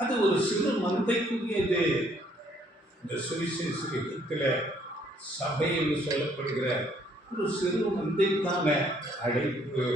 அது ஒரு சிறு மந்தைக்குரியது. இந்த சுவிசேஷ யுகத்தில் சபை என்று சொல்லப்படுகிற ஒரு சிறு மந்தைக்கான அழைப்பு,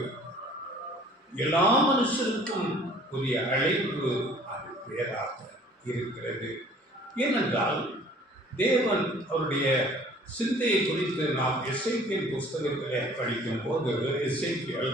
எல்லா மனுஷருக்கும் உரிய அழைப்பு அது வேறாக இருக்கிறது. ஏனென்றால் தேவன் அவருடைய சிந்தையை குறித்து நாம் எசேக்கியேல் புஸ்தகத்தில் படிக்கும் போது எசேக்கியேல்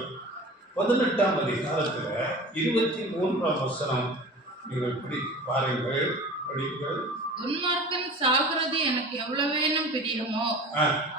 18ஆம் அதிகாரத்தில் 23ஆம் வசனம் நீங்கள் பாருங்கள், படிங்கள். துன்மார்க்கன் சாகிறது எனக்கு எவ்வளவேனும் பிரியமோ,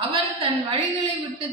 அவன் தன் வழிகளை விட்டு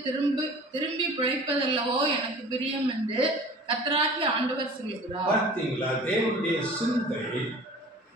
திரும்பி பிழைப்பதல்லவோ எனக்கு பிரியம் என்று கர்த்தராகிய ஆண்டவர் சொல்கிறார். பார்த்தீங்களா, தேவனுடைய சிந்தை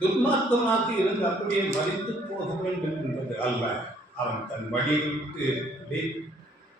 துன்மார்க்கமாக இருந்து அப்படியே மறித்து போக வேண்டும் என்பது அல்ல. அவன் தன் வழியை விட்டு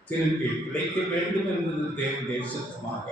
திரும்பி பிழைக்க வேண்டும் என்பது தேவனுடைய சித்தமாக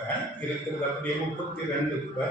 இருக்கிறது. அப்படியே 32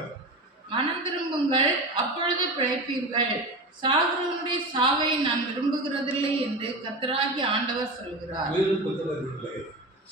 மனம் திரும்புங்கள், அப்பொழுது பிழைப்பீர்கள், சாகிறவனுடைய சாவை நான் விரும்புகிறதில்லை என்று கர்த்தராகிய ஆண்டவர் சொல்கிறார். விரும்புகிறதில்லை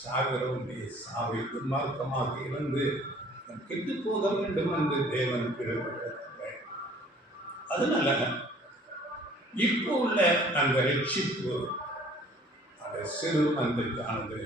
சாகிறவனுடைய சாவை, துன்மார்க்கமாக இருந்து கெட்டு போக வேண்டும் என்று தேவன் விரும்புகிறதில்லை. அதனால இப்போ உள்ள அந்த ரட்சிப்பு அந்த சிறு மந்தைக்கானது.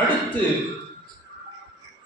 அடுத்து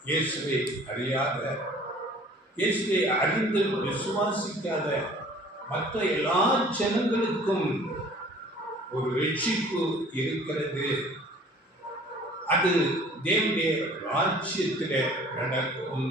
இயேசுவை அறியாத, இயேசுவை அறிந்து விசுவாசிக்காத மற்ற எல்லா ஜனங்களுக்கும் ஒரு ரட்சிப்பு இருக்கிறது. அது தேவனுடைய ராஜ்யத்தில் நடக்கும்.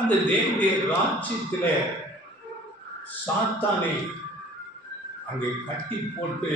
அந்த தேவனுடைய ராஜ்யத்தில் சாத்தானை அங்கே கட்டி போட்டு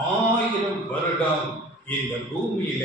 1000 வருடம் இந்த பூமியில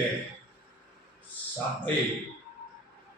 சபை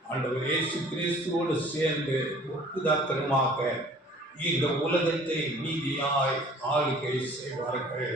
ஆண்டவர் இயேசு கிறிஸ்துவோடு சேர்ந்து ஒப்புதாக்கரமாக இந்த உலகத்தை நீதியாய் ஆளுகை செய்வார்கள்.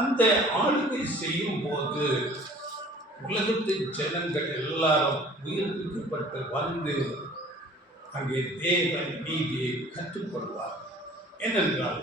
அந்த ஆளுகை செய்யும் போது உலகத்தின் ஜனங்கள் எல்லாரும் உயிர்ப்பிக்கப்பட்டு வந்து அங்கே தேவன் நீதியை கற்றுக்கொள்வார். ஏனென்றால்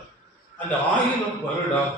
அந்த 1000 வருடம்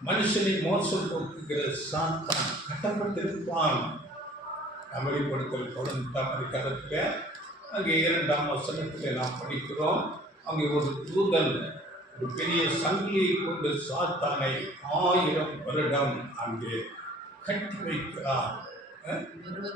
மனுஷனை மோசம் போக்குகிற சாத்தான் கட்டப்பட்டிருப்பான். வெளிப்படுத்தல் 18ஆம் அதிகாரத்தில் அங்கே 2ஆம் வசனத்தில் நாம் படிக்கிறோம். அங்கே ஒரு தூதன் ஒரு பெரிய சங்கிலியை கொண்டு சாத்தானை 1000 வருடம் அங்கே கட்டி வைக்கிறார். 20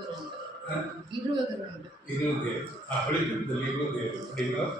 வெளிப்படுத்தல் 20 படிக்கிறோம்.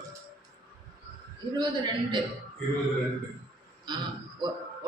22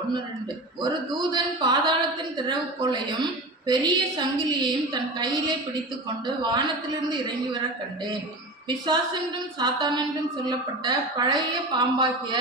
1-2. ஒரு தூதன் பாதாளத்தின் திறவுகோலையும் பெரிய சங்கிலியையும் தன் கையிலே பிடித்து கொண்டு வானத்திலிருந்து இறங்கி வர கண்டேன். பிசாசென்றும் சாத்தானென்றும் சொல்லப்பட்ட பழைய பாம்பாகிய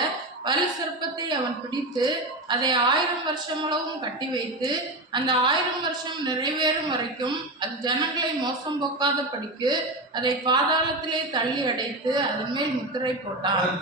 வலு சர்ப்பத்தை அவன் பிடித்து அதை 1000 வருஷமளவும் கட்டி வைத்து அந்த 1000 வருஷம் நிறைவேறும் வரைக்கும் அது ஜனங்களை மோசம் போக்காத படிக்கு அதை பாதாளத்திலே தள்ளி அடைத்து அதன் மேல் முத்திரை போட்டான்.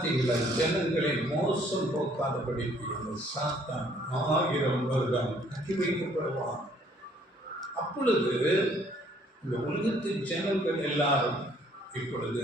ஜனங்களை மோசம் போக்காத படிக்கு சாத்தான் 1000 வருடம் கட்டி வைக்கப்படுவான். அப்பொழுது இந்த உலகத்தின் ஜனங்கள் எல்லாரும் இப்பொழுது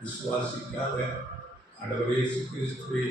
விசுவாசிக்காத, ஆண்டவர் இயேசு கிறிஸ்துவை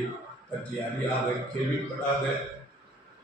பற்றி அறியாத, கேள்விப்படாத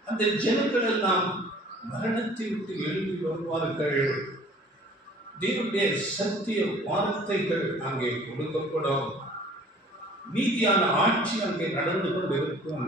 அந்த ஜனங்கள் எல்லாம் மரணத்தை விட்டு எழுதி வருவார்கள். தேவனுடைய சத்திய வார்த்தைகள் அங்கே கொடுக்கப்படும். நீதியான ஆட்சி அங்கே நடந்து கொண்டிருக்கும்.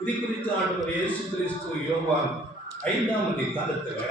இதை குறித்து ஆண்டவர் இயேசு கிறிஸ்து யோவான் 5ஆம் அதிகாரத்தில்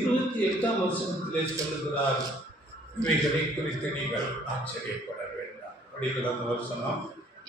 28ஆம் வசனத்திலே சொல்லுகிறார், இவைகளை குறித்து நீங்கள் ஆச்சரியப்பட வேண்டாம். படிக்கலாம் வசனம்.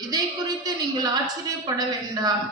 இதை குறித்து நீங்கள் ஆச்சரியப்பட வேண்டாம்,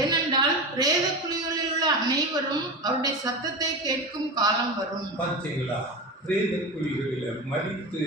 ஏனென்றால் பிரேத குழிகளில் உள்ள அனைவரும் அவருடைய சத்தத்தை கேட்கும் காலம் வரும். பார்த்தீங்களா? பிரேத குழிகளில் மரித்து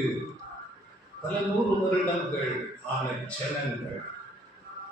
பல 100 வருடங்கள் ஆன ஜனங்கள்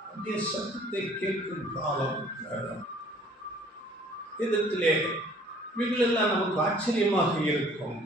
அவருடைய சத்தத்தை கேட்கும் காலம் வரும். இதத்திலே இவைகளெல்லாம் நமக்கு ஆச்சரியமாக இருக்கும்.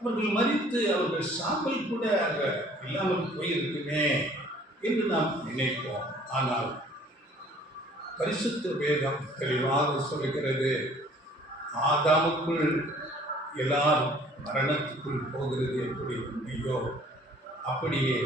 அவர்கள் மரித்து அவர்கள் சாம்பல் கூட அங்கே இல்லாமல் போயிருக்குமே என்று நாம் நினைப்போம். ஆனால் பரிசுத்த வேதம் தெளிவாக சொல்கிறது, ஆதாமுக்குள் எல்லாரும் மரணத்துக்குள் போகிறது எப்படி உண்மையோ அப்படியே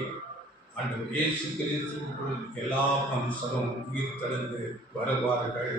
ஆண்டவர் இயேசு கிறிஸ்துவுக்குள் எல்லா அம்சமும் உயிர் தெழுந்து வருவார்கள்.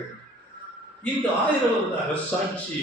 இந்த 1000 வருட அரசாட்சி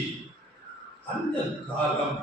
அந்த காலம்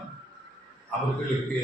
அவர்களுக்கு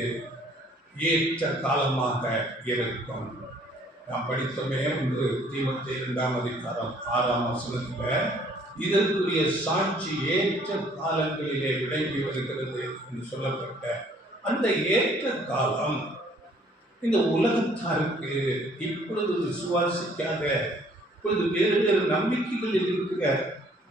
ஏற்ற காலமாக இருக்கும். நாம் படித்தோமே 1 தீமோத்தேயு 2ஆம் அதிகாரம் 6ஆம் வசனத்தில் இதற்குரிய சாட்சி ஏற்ற காலங்களிலே விளங்கி வருகிறது என்று சொல்லப்பட்ட அந்த ஏற்ற காலம் இந்த உலகத்தாருக்கு, இப்பொழுது விசுவாசிக்காத, இப்பொழுது வேறு வேறு நம்பிக்கைகளில் இருக்கிற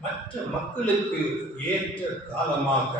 மற்ற மக்களுக்கு ஏற்ற காலமாக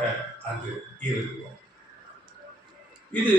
அது இருக்கும். இது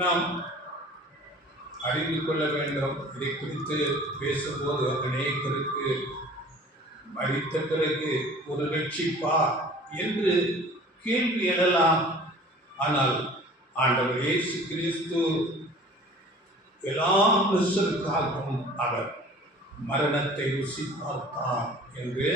நாம் அறிந்து கொள்ள வேண்டும். இதை குறித்து பேசும்போது அநேகருக்கு மரித்த பிறகு ஒரு ரட்சிப்பா என்று கேள்வி எழலாம். ஆனால் ஆண்டவர் இயேசு கிறிஸ்து எல்லா மனுஷருக்காகவும் அவர் மரணத்தை ருசி பார்த்தார் என்று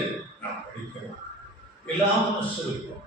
நாம் படிக்கிறோம். எல்லா மனுஷருக்கும்.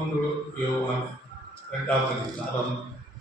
1 யோவான் 2ஆம் அதிகாரம்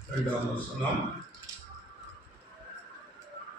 2ஆம் வசனம்.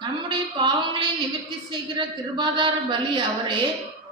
நம்முடைய பாவங்களை நிவர்த்தி செய்கிற கிருபாதார பலி அவரே,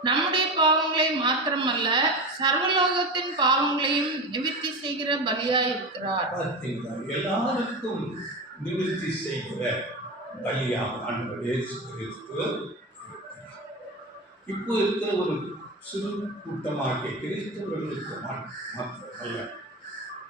நம்முடைய பாவங்களை மாத்திரமல்ல சர்வலோகத்தின் பாவங்களையும் நிவர்த்தி செய்கிற பலியாய் இருக்கிறார். எல்லாருக்கும் நிவர்த்தி செய்கிற பலியாக ஆண்டவர் இயேசு கிறிஸ்து இருக்கிறார். இப்போ இருக்கிற ஒரு சிறு கூட்டமாக கிறிஸ்தவர்களுக்கு மாத்திரமல்ல,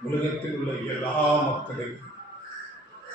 உலகத்தில் உள்ள எல்லா மக்களுக்கும்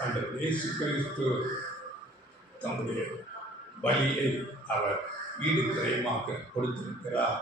ஆண்டவர் இயேசு கிறிஸ்து தம்முடைய பலியை அவர் ஈடு கிரயமாக கொடுத்திருக்கிறார்.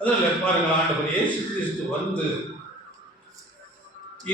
அதில் பாருங்கள், ஆண்டவர் இயேசு கிறிஸ்து வந்து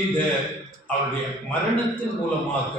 இந்த அவருடைய மரணத்தின் மூலமாக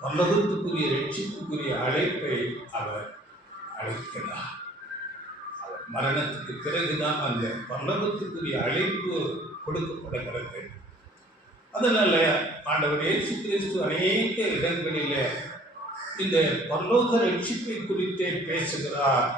பரலோகத்துக்குரிய ரட்சிப்புக்குரிய அழைப்பை அவர் அழைக்கிறார். அவர் மரணத்துக்கு பிறகுதான் அந்த பரலோகத்துக்குரிய அழைப்பு கொடுக்கப்படுகிறது. அதனால ஆண்டவர் இயேசு கிறிஸ்து அநேக இடங்களிலே இந்த பரலோக ரட்சிப்பை குறித்தே பேசுகிறார்.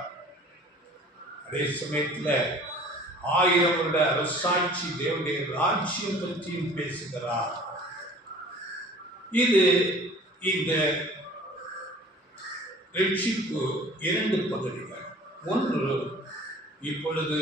அதே சமயத்தில் 1000 வருட அரசாட்சி தேவனுடைய ராஜ்யம் பற்றியும் பேசுகிறார். இது இந்த ரட்சிப்பு 2 பகுதிகள். ஒன்று, இப்பொழுது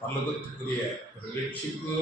பரலோகத்துக்குரிய ஒரு ரட்சிப்பு,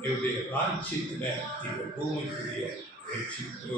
தேவனுடைய ராஜ்யத்தில் இந்த பூமிக்குரிய ரட்சிப்பு.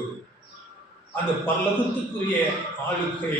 அந்த பரலோகத்துக்குரிய ஆளுகை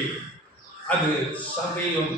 அது சபையும்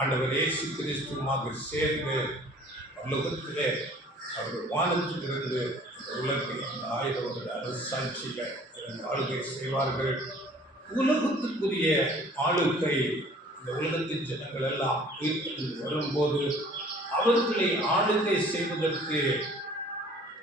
ஆண்டவர் இயேசு கிறிஸ்துவுமாக சேர்ந்து பரலோகத்திலே அவர் வானத்திலிருந்து உலகில் அந்த 1000 வருட அரசாட்சியில் ஆளுகை செய்வார்கள். உலகத்துக்குரிய ஆளுகை இந்த உலகத்தின் ஜனங்கள் எல்லாம் உயிர்த்தெழுந்து வரும்போது அவர்களை ஆளுகை செய்வதற்கு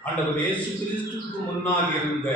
ஆண்டவர் இயேசு கிறிஸ்துவுக்கு முன்னால் இருந்த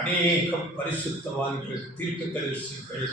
அநேக பரிசுத்தவான்கள், தீர்க்கதரிசிகள்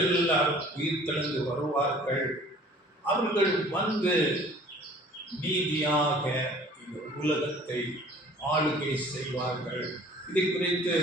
எல்லாரும் உயிர்த்தெழுந்து வருவார்கள். அவர்கள் வந்து நீதியாக இந்த உலகத்தை ஆளுகை செய்வார்கள். இதை குறித்து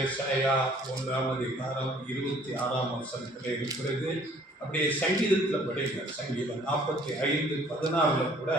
ஏசாயா 1:26 இருக்கிறது. அப்படியே சங்கீதத்தில் படிங்க. சங்கீதம் 45:16 கூட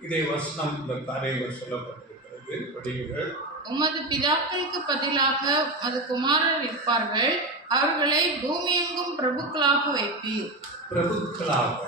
இதே வசனம், இந்த காரியங்கள் சொல்லப்பட்டிருக்கிறது. படிங்கள். உமது பிதாக்களுக்கு பதிலாக அது குமாரர் இருப்பார்கள், அவர்களை பூமியெங்கும் பிரபுக்களாக வைப்பீர். பிரபுக்களாக,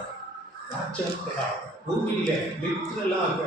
ராஜாக்களாக, பூமியில லிட்டரலாக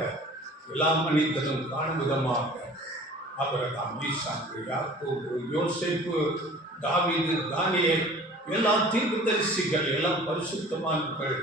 எல்லா மனிதனும் காணும் விதமாக ஆபிரகாம், ஈசாக்கு, யாக்கோபு, யோசேப்பு, தாவீது, தானியேல், எல்லா தீர்க்கதரிசிகள், எல்லாம் பரிசுத்தவான்கள்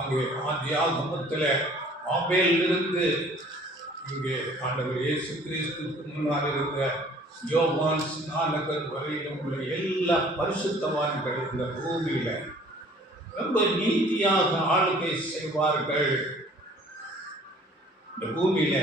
அங்கே ஆதியாகமத்தில் ஆபேலிலிருந்து இங்கே ஆண்டவர் இயேசு கிறிஸ்துவுக்கு முன்னால் இருந்த யோவான் ஸ்நானகர் வரையிலும் உள்ள எல்லா பரிசுத்தவான்கள் இந்த பூமியில ரொம்ப நீதியாக ஆளுகை செய்வார்கள். இந்த பூமியில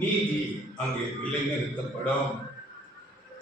நீதி அங்கே நிலைநிறுத்தப்படும்.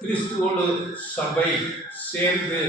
கிறிஸ்துவோடு சபை சேர்ந்து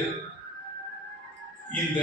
இந்த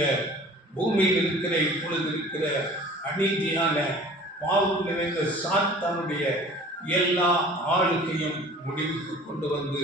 பூமியில் இருக்கிற இப்பொழுது இருக்கிற அநீதியான பாவம் நிறைந்த சாத்தானுடைய எல்லா ஆளுகையும் முடிவுக்கு கொண்டு வந்து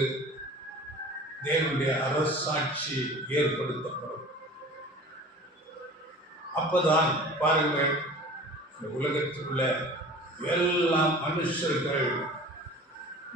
தேவனுடைய அரசாட்சி ஏற்படுத்தப்படும். அப்பதான் பாருங்கள், இந்த உலகத்தில் உள்ள எல்லா மனுஷர்கள்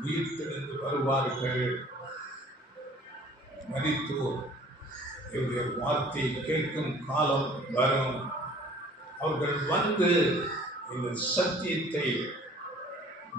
உயிர்த்தெழுந்து வருவார்கள். மரித்தோர் இவருடைய வார்த்தை கேட்கும் காலம் வரும். அவர்கள் வந்து இந்த சத்தியத்தை,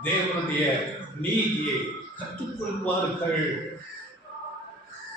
தேவனுடைய நீதியை கற்றுக்கொள்வார்கள்.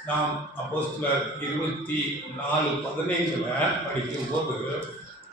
நாம் அப்போஸ்தலர் 24:15 படிக்கும் போது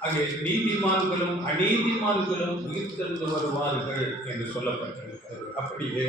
அங்கே நீதிமான்களும் அநீதிமான்களும் உயிர்த்தெழுந்து வருவார்கள் என்று சொல்லப்பட்டிருக்கிறது. அப்படியே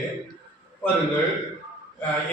பாருங்கள்,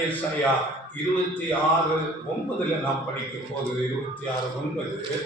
ஏசாயா 26:9 நாம் படிக்கும் போது 26:9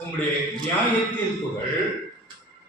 உங்களுடைய நியாய தீர்ப்புகள்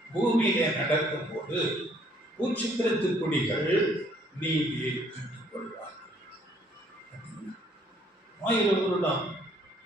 பூமியிலே நடக்கும் போது பூச்சித்திரத்து குடிகள் நீதியை கற்றுக்கொள்வார்கள். 1000 வருடம்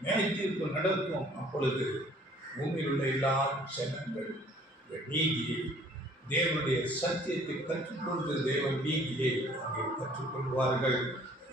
நியாய தீர்ப்பு நடக்கும். அப்பொழுது பூமியில் உள்ள எல்லா ஜனங்கள் நீதியை, தேவனுடைய சத்தியத்தை கற்றுக்கொண்டு தேவன் நீதியை அங்கே கற்றுக்கொள்வார்கள்.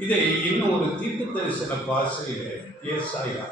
இதை இன்னும் ஒரு தீர்க்க தரிசன பாசையிலே ஏசாயா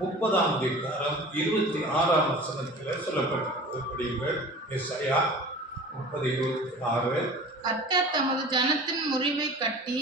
30:26 சொல்லப்பட்டிருக்கிறது. ஏசாயா 30:26 கர்த்தர் தமது ஜனத்தின் முறிவை கட்டி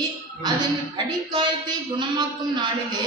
அதன் அடிக்காயத்தை குணமாக்கும் நாளிலே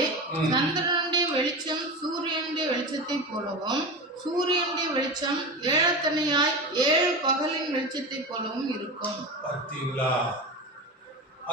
சந்திரனுடைய வெளிச்சம் சூரியனுடைய வெளிச்சத்தை போலவும் சூரியனுடைய வெளிச்சம் ஏழத்தனையாய் 7 பகலின் வெளிச்சத்தை போலவும் இருக்கும். பார்த்தீங்களா?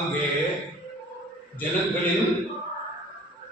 அங்கே ஜனங்களின்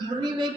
முறிவை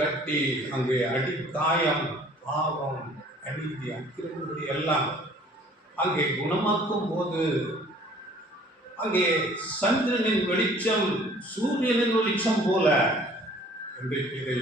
கட்டி அங்கே அடிக்காயம், பாவம், அநீதி, அக்கிரமங்கள் எல்லாம் அங்கே குணமாக்கும் போது அங்கே சந்திரனின் வெளிச்சம் சூரியனின் வெளிச்சம் போல. இன்றைக்கு இதை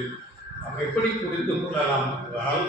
நாம் எப்படி புரிந்து கொள்ளலாம் என்றால்,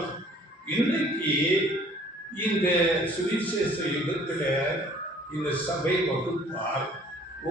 இன்றைக்கு இந்த சுவிசேஷ யுகத்தில் இந்த சபை வகுப்பார்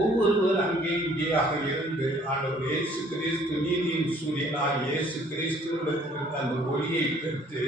ஒவ்வொருவர் அங்கே இங்கேயாக இருந்து ஆண்டவர் இயேசு கிறிஸ்து நீதியின் சூரியனாக இயேசு கிறிஸ்துவிடத்திலிருந்து அந்த ஒளியை பெற்று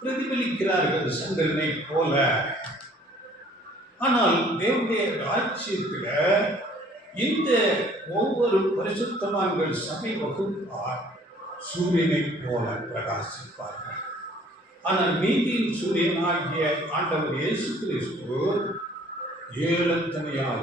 பிரதிபலிக்கிறார்கள் சந்திரனை போல. ஆனால் தேவனுடைய ராஜ்யத்தில் இந்த ஒவ்வொரு பரிசுத்தவான்கள் சபை வகுப்பார் சூரியனைப் போல பிரகாசிப்பார்கள். ஆனால் நீதியின் சூரியனாகிய ஆண்டவர் இயேசு கிறிஸ்து ஏழத்தனையாக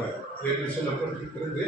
சொல்லப்பட்டிருக்கிறது.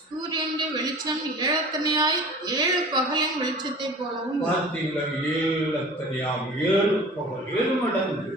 சூரியனுடைய வெளிச்சம் ஏழத்தனையாய் 7 பகலின் வெளிச்சத்தை போலவும். பார்த்தீங்களா? ஏழத்தனையாக 7 பகல் 7 மடங்கு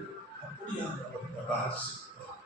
அப்படியாக அவர் பிரகாசிப்பார்.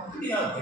அப்படியாக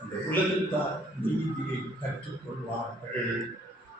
அந்த உலகத்தார் நீதியை கற்றுக்கொள்வார்கள்.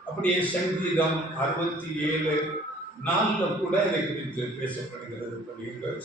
அப்படியே சங்கீதம் 67:4 கூட இதை குறித்து பேசப்படுகிறது.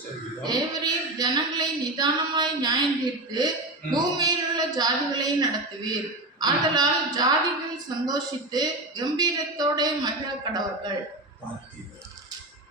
சங்கீதம், தேவரீர் ஜனங்களை நிதானமாய் நியாயம் தீர்த்து பூமியில் உள்ள ஜாதிகளை நடத்துவீர். ஆதலால் ஜாதிகள் சந்தோஷித்து கம்பீரத்தோட மகிழ கடவர்கள்.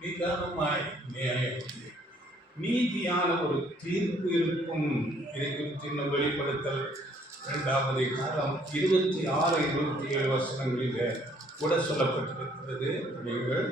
நிதானமாய் நியாயம், நீதியான ஒரு தீர்ப்பு இருக்கும். இதை குறித்து இன்னும் வெளிப்படுத்தல் 2வது அதிகாரம் 26-27 வசனங்களில் கூட சொல்லப்பட்டிருக்கிறது. நீங்கள்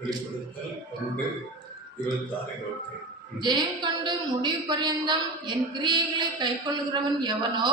வெளிப்படுத்தல் 2:26-27. ஜெயம் கண்டு முடிவு பரியந்தம் என் கிரியைகளை கைக்கொள்கிறவன் எவனோ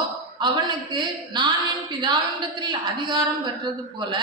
அவனுக்கு நான் என் பிதாவினிடத்தில் அதிகாரம் பெற்றது போல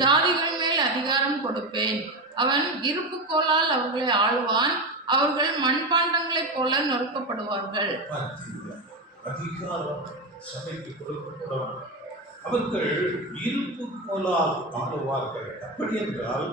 ஜாதிகள் மேல் அதிகாரம் கொடுப்பேன். அவன் இருப்பு கோலால் அவர்களை ஆளுவான். அவர்கள் மண்பாண்டங்களைப் போல நொறுக்கப்படுவார்கள். அதிகாரம் சபைக்கு கொடுக்கப்படும். அவர்கள் இருப்பு கோலால் ஆளுவார்கள். அப்படி என்றால்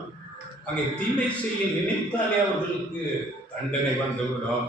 அங்கே தீமை செய்ய நினைத்தாலே அவர்களுக்கு தண்டனை வந்துவிடும்.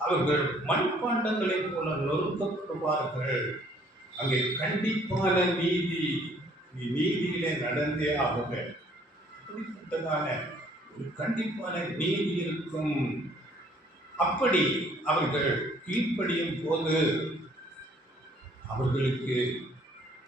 அவர்கள் மண்பாண்டங்களைப் போல நொறுக்கப்படுவார்கள். அங்கே கண்டிப்பான நீதியிலே நடந்தே ஆகுங்கள். அப்படிப்பட்டதான ஒரு கண்டிப்பான நீதி இருக்கும். அப்படி அவர்கள் கீழ்ப்படியும் போது அவர்களுக்கு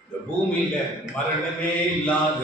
இந்த பூமியில மரணமே இல்லாத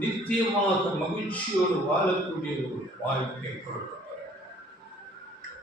நித்தியமாக மகிழ்ச்சியோடு வாழக்கூடிய ஒரு வாழ்க்கை கொடுக்கப்படும்.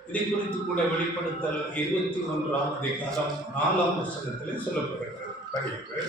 இதை குறித்து கூட வெளிப்படுத்தல் 21-வது அதிகாரம் 4ஆம் வசனத்தில் சொல்லப்படுகிறது.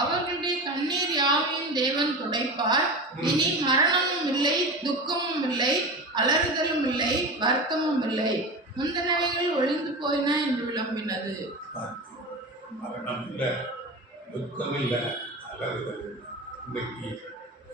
அவர்களுடைய கண்ணீர் யாவையும் தேவன் துடைப்பார். இனி மரணமும் இல்லை, துக்கமும் இல்லை, அலறுதலும் இல்லை, வருத்தமும் இல்லை. முந்தனவைகள் ஒளிந்து போயின என்று விளம்பினது. மரணம் இல்லை, துக்கம் இல்லை, அலறுதல் இல்லை. இன்றைக்கு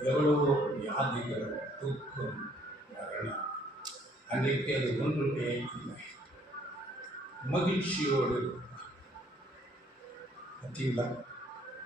எவ்வளவோ வியாதிகள், துக்கம், மரணம். அன்றைக்கு அது ஒன்றுமே இல்லை. மகிழ்ச்சியோடு பார்த்தீங்களா?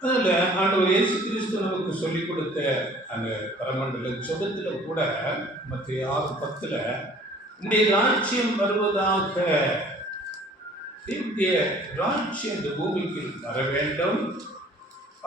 அதில் ஆண்டவர் இயேசு கிறிஸ்து நமக்கு சொல்லிக் கொடுத்த அந்த பரமண்டல ஜெபத்தில் கூட மத்திய 6:10 உம்முடைய ராஜ்யம் வருவதாக, உம்முடைய ராஜ்யம் இந்த பூமிக்கு வர வேண்டும்,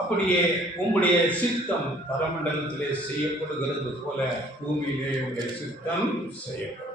அப்படியே உம்முடைய சித்தம் பரமண்டலத்திலே செய்யப்படுகிறது போல பூமியிலே உங்களுடைய சித்தம் செய்யப்படுகிறது.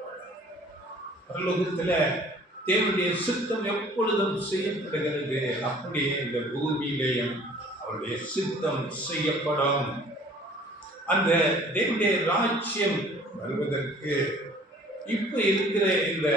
பரலோகத்தில் தேவனுடைய சித்தம் எப்பொழுதும் செய்யப்படுகிறது. அப்படியே இந்த பூமியிலேயும் அவருடைய சித்தம் செய்யப்படும். அந்த தேவனுடைய ராஜ்யம் வருவதற்கு இப்ப இருக்கிற இந்த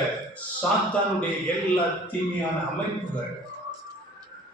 சாத்தானுடைய எல்லா தீமையான அமைப்புகள்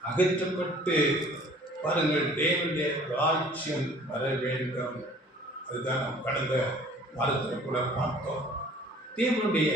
அகற்றப்பட்டு பாருங்கள், தேவனுடைய ராஜ்யம் வர வேண்டும். அதுதான் நாம் கடந்த வாரத்தில் கூட பார்த்தோம். தேவனுடைய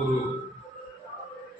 ஒரு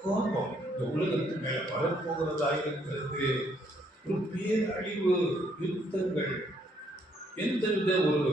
கோபம் இந்த உலகத்து மேல வரப்போகிறதா இருக்கிறது. ஒரு பேரழிவு, யுத்தங்கள், எந்தவித ஒரு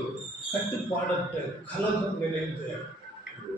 கட்டுப்பாடற்ற கலகம் நிறைந்த ஒரு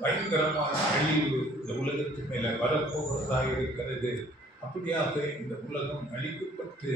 பயங்கரமான அழிவு இந்த உலகத்து மேல வரப்போகிறதா இருக்கிறது. அப்படியாக இந்த உலகம் அழிக்கப்பட்டு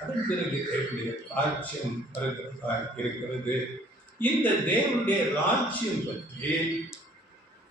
அதன் பிறகு தேவனுடைய ராஜ்யம் வருகிறதா இருக்கிறது. இந்த தேவனுடைய ராஜ்யம் பற்றி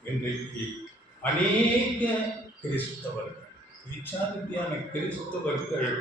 இன்றைக்கு அநேக கிறிஸ்தவர்கள், விசாரித்தியான கிறிஸ்தவர்கள்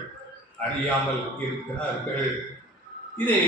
அறியாமல் இருக்கிறார்கள். இதை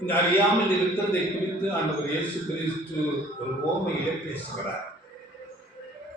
இந்த அறியாமல் இருக்கிறதை குறித்து ஆண்டவர் இயேசு கிறிஸ்து ஒரு ஓமையிலே பேசுகிறார்.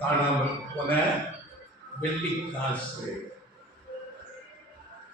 காணாமல் போன வெள்ளி காசு,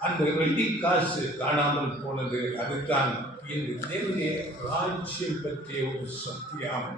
அந்த வெள்ளி காசு காணாமல் போனது. அதுதான் இந்த தேவனுடைய ராஜ்யம் பற்றிய ஒரு சத்தியம்.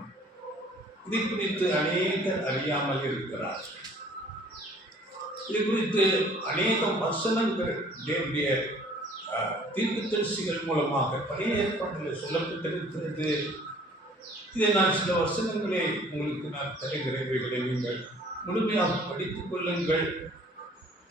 இதை குறித்து அநேகர் அறியாமல் இருக்கிறார்கள். இது குறித்து அநேக வசனங்கள் தேவனுடைய தீர்க்கதரிசிகள் மூலமாக பழைய ஏற்பாட்டில் சொல்லப்பட்டிருக்கிறது. இதை நான் சில வசனங்களை உங்களுக்கு நான் தருகிறவைகளை நீங்கள் முழுமையாக படித்துக் கொள்ளுங்கள்.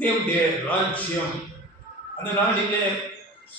தேவனுடைய ராஜ்யம் அந்த நாளிலே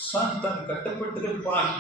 சாத்தான் கட்டப்பட்டிருப்பான்.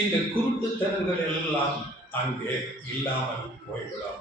இந்த குருட்டுத்தனங்கள் எல்லாம் அங்கே இல்லாமல் போய்விடும்.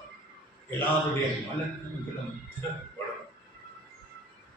எல்லாருடைய மனக்கண்களும் திறக்கப்படும்.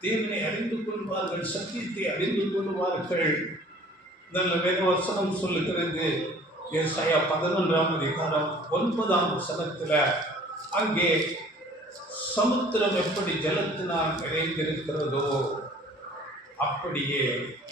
தேவனை அறிந்து கொள்வார்கள், சத்தியத்தை அறிந்து கொள்வார்கள். நல்ல வேதவசனம் சொல்லுகிறது. ஏசாயா 11ஆம் அதிகாரம் 9ஆம் வசனத்துல அங்கே சமுத்திரம் எப்படி ஜலத்தினால் நிறைந்திருக்கிறதோ அப்படியே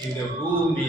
இந்த பூமி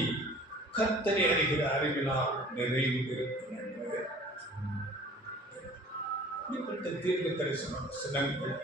கர்த்தரை அறிகிற அறிவினால் நிறைந்திருக்கும் என்று இப்படிப்பட்ட தீர்க்க தரிசன வசனங்கள்.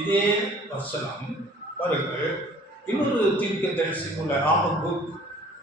இதே வசனம் பாருங்கள், இன்னொரு தீர்க்க தரிசனம் ஆபகுக்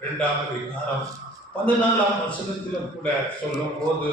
2ஆம் அதிகாரம் 14ஆம் வசனத்திலும் கூட சொல்லும் போது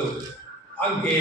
அங்கே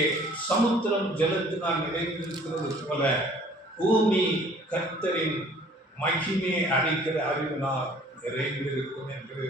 சமுத்திரம் ஜலத்தினால் நிறைந்திருக்கிறது போல பூமி கர்த்தரின் மகிமையை அளிக்கிற அறிவினால் நிறைந்திருக்கும் என்று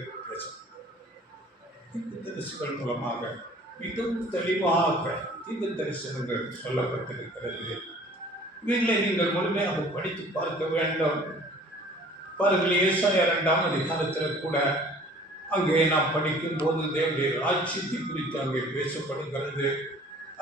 தீர்க்கதரிசிகள் மூலமாக மிகவும் தெளிவாக தீர்க்க தரிசனங்கள் சொல்லப்பட்டிருக்கிறது. இவைகளை நீங்கள் முழுமையாக படித்து பார்க்க வேண்டும். பாருங்கள், ஏசாயா 2ஆம் அதிகாரத்தில் கூட அங்கே நாம் படிக்கும் போது தேவனுடைய ராஜ்யத்தை குறித்து அங்கே பேசப்படுகிறது.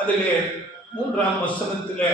அதிலே 3ஆம் வசனத்தில்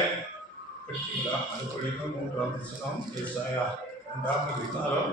அது படிக்கும். 3ஆம் வசனம் ஏசாயா 2ஆம் அதிகாரம்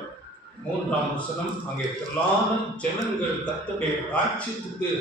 3ஆம் வசனம். அங்கே திரளான ஜனங்கள் கர்த்தருடைய ராஜ்யத்துக்கு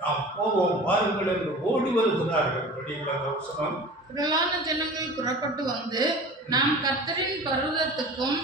நாம் போவோம் வாருங்கள் என்று ஓடி வருகிறார்கள். படிக்கிற வசனம். திரளான ஜனங்கள் புறப்பட்டு வந்து நாம் கர்த்தரின் பர்வதத்துக்கும்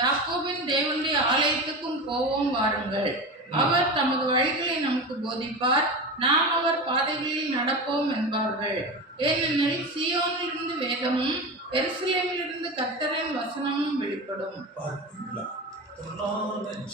யாக்கோபின் தேவனுடைய ஆலயத்துக்கும் போவோம் வாருங்கள். அவர் தமது வழிகளை நமக்கு போதிப்பார், நாம் அவர் பாதைகளில் நடப்போம் என்பார்கள். ஏனெனில் சீயோனிலிருந்து வேதமும் எருசலேமிலிருந்து கர்த்தரின் வசனமும் வெளிப்படும். பார்த்தீங்களா,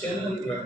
ஜனங்கள்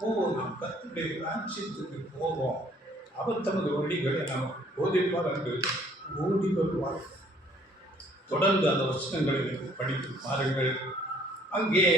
போவோம், கர்த்தருடைய ராஜ்யத்துக்கு போவோம், அவர் தமது வழிகளை நமக்கு போதிப்பார் என்று ஓடி வருவார். தொடர்ந்து அந்த வசனங்களை படித்து பாருங்கள். அங்கே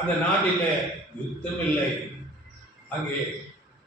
அந்த நாட்டில் யுத்தம் இல்லை, அங்கே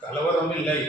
கலவரம் இல்லை,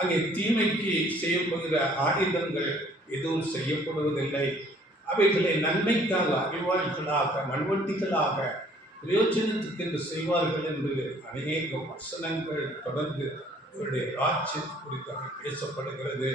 அங்கே தீமைக்கு செய்யப்படுகிற ஆயுதங்கள் எதுவும் செய்யப்படுவதில்லை. அவைகளை நன்மைக்காக, அறிவாளிகளாக, மண்வெட்டிகளாக பிரயோஜனத்துக்கு என்று செய்வார்கள் என்று அநேக வசனங்கள் தொடர்ந்து இவருடைய ராஜ்யம் குறித்து பேசப்படுகிறது.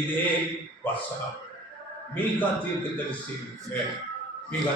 இதே வசனம் மீகா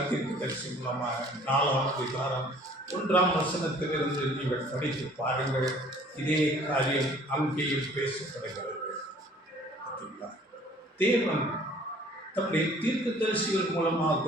தீர்க்கதரிசி மூலமாக 4ஆம் அதிகாரம் 1ஆம் வசனத்திலிருந்து நீங்கள் படித்து பாருங்கள். இதே காரியம் அங்கேயும் பேசப்படுகிறது. தேவன் தம்முடைய தீர்க்கதரிசிகள் மூலமாக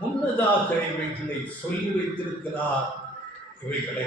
முன்னதாக இவைகளை சொல்லி வைத்திருக்கிறார். இவைகளை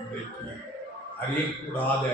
இன்றைக்கு அறியக்கூடாத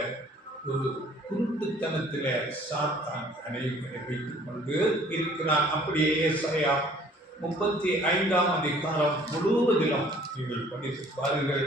ஒரு குருட்டுத்தனத்தில் சாத்தான் அனைவரை வைத்துக் கொண்டு இருக்கிறான். அப்படியே ஏசாயா 35ஆம் அதிகாரம் முழுவதிலும் நீங்கள் படித்து பாருங்கள்.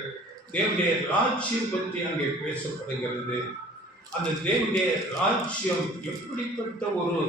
தேவனுடைய ராஜ்யம் பற்றி அங்கே பேசப்படுகிறது. அந்த தேவனுடைய ராஜ்யம் எப்படிப்பட்ட ஒரு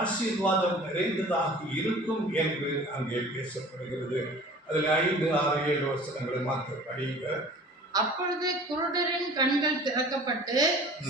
ஆசீர்வாதம் நிறைந்ததாக இருக்கும் என்று அங்கே பேசப்படுகிறது. அதில் 5, 6, 7 வசனங்களை மாற்ற படிங்க. அப்பொழுது குருடரின் கண்கள் திறக்கப்பட்டு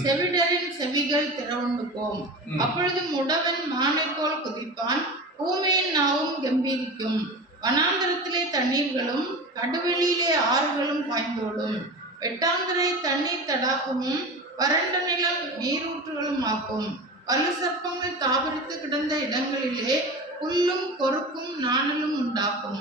செவிடரின் செவிகள் திறவுண்டு போம். அப்பொழுது முடவன் மானை போல் குதிப்பான், பூமியின் நாவும் கம்பீரிக்கும். வனாந்தரத்திலே தண்ணீர்களும் கடுவெளியிலே ஆறுகளும் பாய்ந்தோடும். வெட்டாந்தரை தண்ணீர் தடாகமும் வறண்ட நிலம் நீரூற்றுகளும் ஆக்கும். பல சர்ப்பங்கள் தாபரித்து கிடந்த இடங்களிலே புல்லும் கொறுக்கும் நாணலும் உண்டாக்கும்.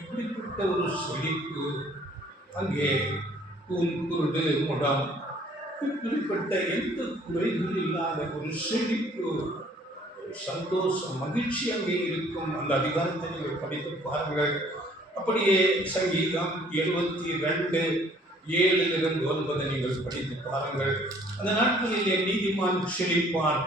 எப்படிப்பட்ட ஒரு செழிப்பு அங்கே! குருடு முடம் இப்படிப்பட்ட எந்த குறைகள் இல்லாத ஒரு செழிப்பு, ஒரு சந்தோஷம், மகிழ்ச்சி அங்கே இருக்கும். அந்த அதிகாரத்தை நீங்கள் படித்து பாருங்கள். அப்படியே சங்கீதம் 72, 7 - 9 நீங்கள் படித்து பாருங்கள். அந்த நாட்களிலே நீதிமான் செழிப்பான்,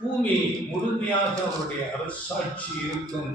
பூமி முழுமையாக அவருடைய அரசாட்சி இருக்கும்,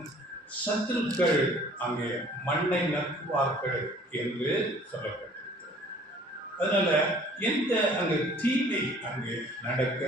சத்துருக்கள் அங்கே மண்ணை நக்குவார்கள் என்று சொல்லப்பட்டிருக்கிறது. அதனால எந்த அங்கே தீமை அங்கே நடக்க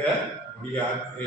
முடியாது.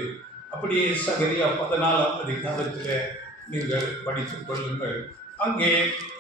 அப்படியே சகரியா 14ஆம் அதிகாரத்தில் நீங்கள் படித்துக் கொள்ளுங்கள். அங்கே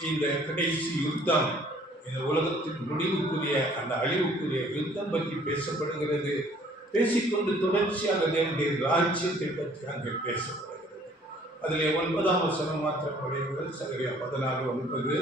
இந்த கடைசி யுத்தம், இந்த உலகத்தின் முடிவுக்குரிய அந்த அழிவுக்குரிய யுத்தம் பற்றி பேசப்படுகிறது. பேசிக்கொண்டு தொடர்ச்சியாக தேவனுடைய ராஜ்யத்தை பற்றி அங்கே பேசப்படுகிறது. அதிலே 9ஆம் வசனம் மாத்திரம் படியுங்கள். சகரியா 14:9.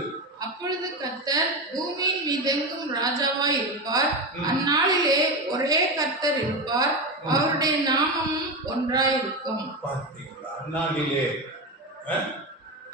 அப்பொழுது கர்த்தர் பூமியின் மீதெங்கும் ராஜாவாய் இருப்பார். அந்நாளிலே ஒரே கர்த்தர் இருப்பார், அவருடைய நாமமும் ஒன்றாயிருக்கும். பார்த்தீங்களா?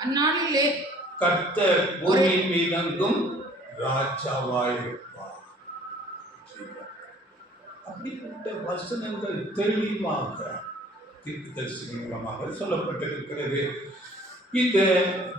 அந்நாளிலே கர்த்தர் பூமியின் மீதெங்கும் ராஜாவாய் இருப்பார். அப்படிப்பட்ட வசனங்கள் தெளிவாக தீர்க்கதரிசி மூலமாக சொல்லப்பட்டிருக்கிறது. இந்த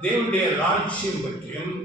தேவனுடைய ராஜ்யம் பற்றியும்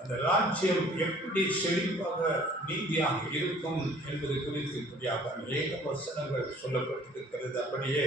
அந்த ராஜ்யம் எப்படி செழிப்பாக நீதியாக இருக்கும் என்பது குறித்து இப்படியாக அநேக வசனங்கள் சொல்லப்பட்டிருக்கிறது. அப்படியே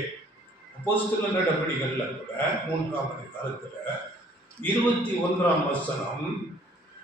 அப்போஸ்தலர் நடபடிகள்ல கூட 3ஆம் அதிகாரத்துல 21ஆம் வசனம்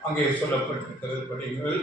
அங்கே சொல்லப்பட்டிருக்கிறது. படிகள்.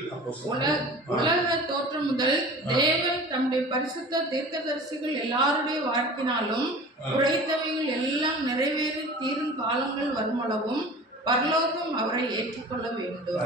உலக தோற்றம் முதல் தேவன் தம்முடைய பரிசுத்த தீர்க்கதரிசிகள் எல்லாருடைய வாக்கினாலும் உரைத்தவைகள் எல்லாம் நிறைவேறி தீரும் காலங்கள் வருமளவும் பரலோகம் அவரை ஏற்றுக்கொள்ள வேண்டும்.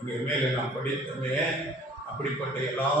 இங்கே மேலே நாம் படித்தமே அப்படிப்பட்ட எல்லா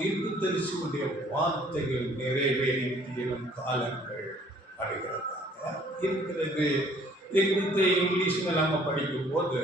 தீர்க்கதரிசிகளுடைய வார்த்தைகள் நிறைவேறி தீரும் காலங்கள் வருகிறதாக இருக்கிறது. இதை குறித்து இங்கிலீஷில் நம்ம படிக்கும் போது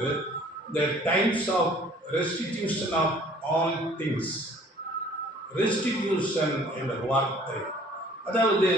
the times of restitution of all things, restitution என்ற வார்த்தை, அதாவது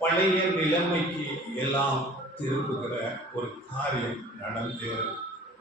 பழைய நிலைமைக்கு எல்லாம் திரும்புகிற ஒரு காரியம் நடந்து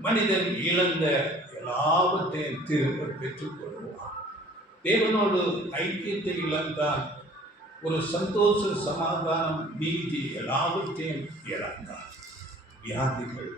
மனிதன் இழந்த எல்லாவற்றையும் திரும்ப பெற்றுக்கொள்வான். தேவனோடு ஐக்கியத்தை இழந்தான், ஒரு சந்தோஷ சமாதானம் நீதி எல்லாவற்றையும் இழந்தான். வியாதிகள்,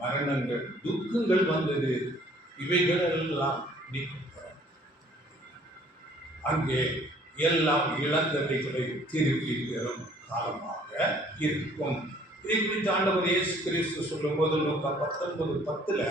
மரணங்கள், துக்கங்கள் வந்தது, இவைகளெல்லாம் நீக்கப்படும். அங்கே எல்லாம் இழந்தவைகளை திருப்பி பெறும் காலமாக இருக்கும். இதை குறித்து ஆண்டவர் இயேசு கிறிஸ்து சொல்லும் போது லூக்கா 19:10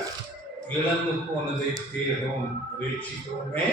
இழந்து போனதை தேடவும் ரட்சிக்கவுமே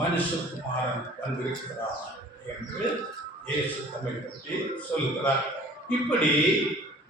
மனுஷகுமாரன் வந்திருக்கிறார் என்று இயேசு தம்மை பற்றி சொல்லுகிறார். இப்படி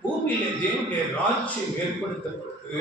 பூமியிலே தேவனுடைய ராஜ்யம் ஏற்படுத்தப்பட்டு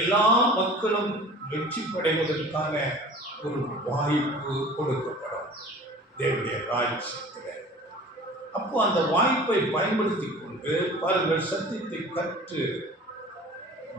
எல்லா மக்களும் வெற்றிப்படைவதற்கான ஒரு வாய்ப்பு கொடுக்கப்படும் தேவனுடைய ராஜ்யத்தில். அப்போ அந்த வாய்ப்பை பயன்படுத்தி கொண்டு பாருங்கள், சத்தியத்தை கற்று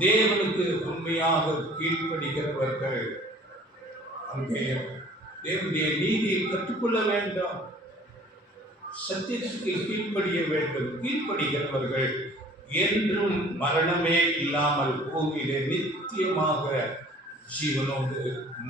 தேவனுக்கு உண்மையாக கீழ்ப்படுகிறவர்கள் அங்கே தேவனுடைய நீதியை கற்றுக்கொள்ள வேண்டாம், சத்தியத்துக்கு கீழ்ப்படிய வேண்டும். கீழ்ப்படுகிறவர்கள் என்றும் மரணமே இல்லாமல் பூமியிலே நித்தியமாக ஜீவனோடு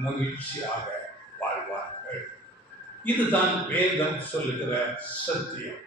மகிழ்ச்சியாக வாழ்வார்கள். இதுதான் வேதம் சொல்லுகிற சத்தியம்.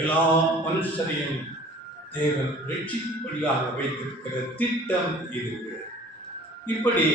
எல்லா மனுஷரையும் தேவன் ரட்சிக்கும்படியாக வைத்திருக்கிற திட்டம் இது. இப்படி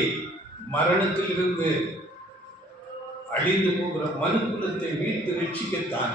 மரணத்திலிருந்து அழிந்து போகிற மனுக்குலத்தை மீட்டு ரட்சிக்கத்தான்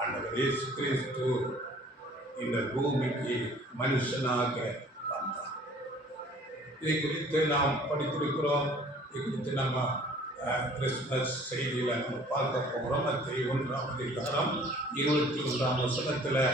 ஆண்டவர் இயேசு கிறிஸ்து இந்த பூமிக்கு மனுஷனாக வந்தார். இதை குறித்து நாம் படித்திருக்கிறோம். இது குறித்து நம்ம கிறிஸ்துமஸ் செய்தியில் நம்ம பார்க்க போகிறோம். மத்தேயு 1ஆம் அதிகாரம் 21ஆம் வசனத்தில்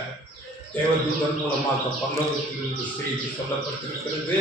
தேவதூதன் மூலமாக பரலோகத்திலிருந்து செய்தி சொல்லப்பட்டிருக்கிறது.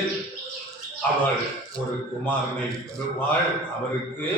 அவள் ஒரு குமாரனை பெறுவாள், அவருக்கு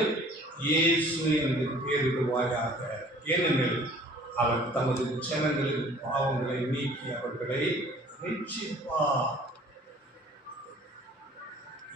இயேசு என்று பெயரிடுவாயாக, ஏனெனில் அவர் தமது ஜனங்களின் பாவங்களை நீக்கி அவர்களை ரட்சிப்பார்.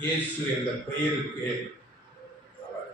இயேசு என்ற பெயருக்கு அவர்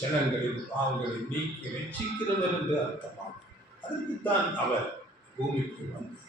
ஜனங்களின் பாவங்களை நீக்கி ரட்சிக்கிறவர் என்று அர்த்தமாகும். அதுக்குத்தான் அவர் பூமிக்கு வந்தார்.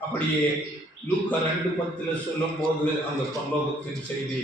அப்படியே லூக்கா 2:10 சொல்லும் போது அந்த பரலோகத்தின் செய்தி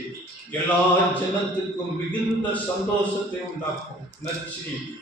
எல்லா ஜனத்துக்கும் மிகுந்த சந்தோஷத்தை உண்டாக்கும் நற்செய்தி.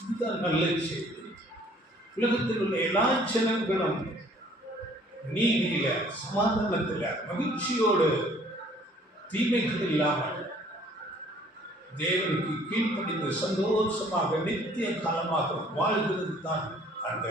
இதுதான் நல்ல செய்தி. உலகத்தில் உள்ள எல்லா ஜனங்களும் நீதியில, சமாதானத்தில், மகிழ்ச்சியோடு, தீமைகள் இல்லாமல் தேவனுக்கு கீழ்ப்படிந்து சந்தோஷமாக நித்திய காலமாக வாழ்கிறது தான் அந்த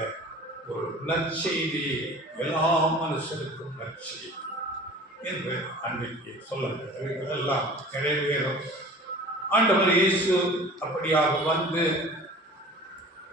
ஒரு நற்செய்தி. எல்லா மனுஷருக்கும் நற்செய்தி என்று அன்றைக்கு சொல்லப்பட்டவைகள் எல்லாம் நிறைவேறும். ஆண்டவர் இயேசு அப்படியாக வந்து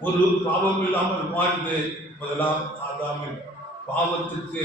ஒரு பாவம் இல்லாமல் வாழ்ந்து முதலாம் ஆதாமின் பாவத்துக்கு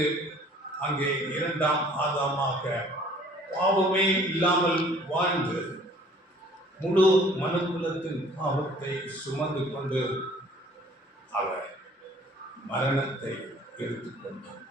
அங்கே 2ஆம் ஆதாமாக பாவமே இல்லாமல் வாழ்ந்து முழு மனுக்குலத்தின் பாவத்தை சுமந்து கொண்டு அவர் மரணத்தை எடுத்துக்கொண்டார்.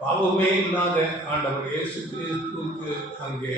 பாவமே இல்லாத ஆண்டவர் இயேசு கிறிஸ்துவுக்கு அங்கே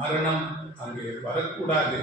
மரணம் அங்கே வரக்கூடாது.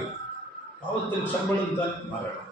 பாவத்தின் சம்பளம் தான் மரணம்.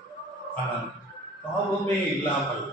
ஆனால் பாவமே இல்லாமல்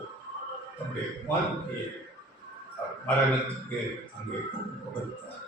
தன்னுடைய வாழ்க்கையை மரணத்துக்கு அங்கே கொடுத்தார்.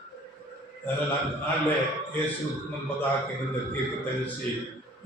அதனால் அந்த நாளில் இயேசுக்கு முன்பதாக இருந்த தீர்க்கதரிசி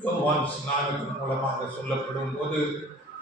யோவான் ஸ்நானத்தின் மூலமாக சொல்லப்படும் போது,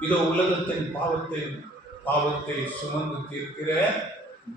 இதோ உலகத்தின் பாவத்தை சுமந்து தீர்க்கிற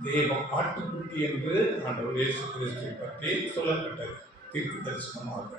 தேவ ஆட்டுக்குட்டி என்று ஆண்டவர் இயேசு கிறிஸ்துவை பற்றி சொல்லப்பட்டது தீர்க்க தரிசனமாக.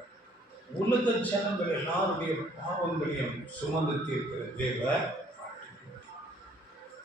உலக ஜனங்கள் எல்லாருடைய பாவங்களையும் சுமந்து தீர்க்கிற தேவ ஆட்டுக்குட்டி.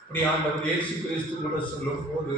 இப்படி ஆண்டவர் இயேசு கிறிஸ்து கூட சொல்லும் போது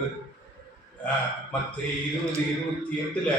மத்தேயு 20:28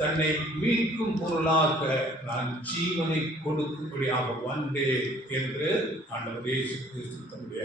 தன்னை மீட்கும் பொருளாக நான் ஜீவனை கொடுக்கும்படியாக வந்தேன் என்று ஆண்டவர் இயேசு கிறிஸ்து தன்னுடைய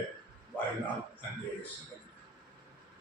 வாயினால் அங்கே சொன்னார்.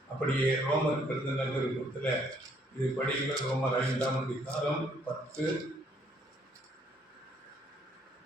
அப்படியே ரோமர் எழுதின நிருபத்தில் இது படிங்கள். ரோமர் 5:10.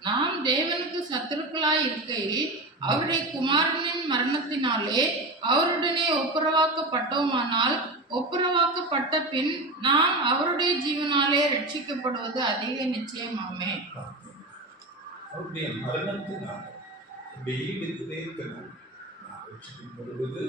நாம் தேவனுக்கு சத்துருக்களாய் இருக்கையில் அவருடைய குமாரனின் மரணத்தினாலே அவருடனே ஒப்புரவாக்கப்பட்டோமானால், ஒப்புரவாக்கப்பட்ட பின் நாம் அவருடைய ஜீவனாலே ரட்சிக்கப்படுவது அதிக நிச்சயமாமே. அவருடைய மரணத்தினால் ரட்சிக்கப்படுவது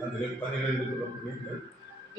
அதில் 12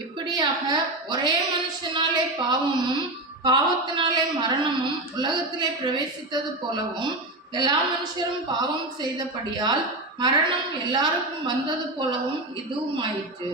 இப்படியாக ஒரே மனுஷனாலே பாவமும் பாவத்தினாலே மரணமும் உலகத்திலே பிரவேசித்தது போலவும், எல்லா மனுஷரும் பாவம் செய்தபடியால் மரணம் எல்லாருக்கும் வந்தது போலவும் இதுவும் ஆயிற்று.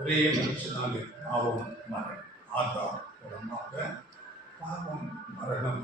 ஒரே மனுஷனாலே பாவம் மரணம், ஆதாம் மூலமாக பாவம் மரணம்.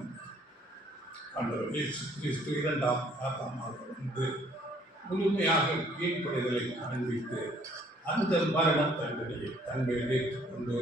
ஆண்டவர் இயேசு கிறிஸ்து 2ஆம் ஆதாமாக வந்து முழுமையாக கீழ்ப்படிதலை காண்பித்து அந்த மரண தண்டனையை தன்மையில் ஏற்றுக்கொண்டு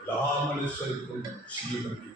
எல்லா மனுஷருக்கும் ஜீவனை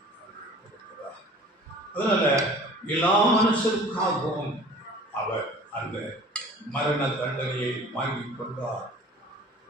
கொடுக்கிறார். அதனால எல்லா மனுஷருக்காகவும் அவர் அந்த மரண தண்டனையை வாங்கி கொண்டார்.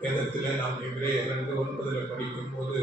வேதத்தில் நாம் எபிரேயர் 2:9 படிக்கும் போது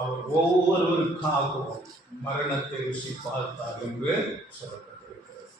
அவர் ஒவ்வொருவருக்காகவும் மரணத்தை ருசி பார்த்தார் என்று சொல்லப்பட்டிருக்கிறது.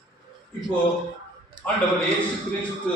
இப்போ ஆண்டவர் இயேசு கிறிஸ்து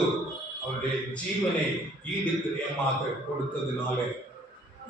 அவருடைய ஜீவனை ஈடு கிரயமாக கொடுத்ததினாலே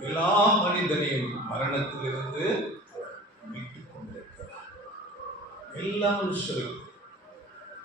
எல்லா மனிதனையும் மரணத்திலிருந்து அவர் மீட்டுக் கொண்டிருக்கிறார். எல்லா மனுஷருக்கும்,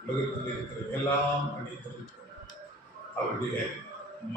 உலகத்தில் இருக்கிற எல்லா மனிதருக்கும் அவருடைய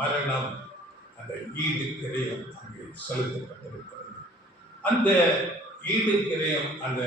மரணம் அந்த ஈடு கிரயம் அங்கே செலுத்தப்பட்டிருக்கிறது. அந்த ஈடு கிரயம் அந்த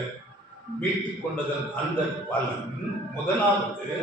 மீட்டுக் கொண்டதன் அந்த பலன் முதலாவது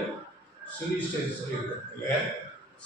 சுவிசேஷ யுகத்தில்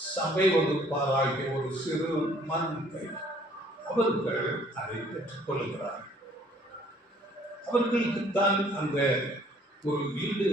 சபை வகுப்பாராகிய ஒரு சிறு மந்தை அவர்கள் அதை பெற்றுக்கொள்கிறார்கள். அவர்களுக்குத்தான் அந்த ஒரு ஈடு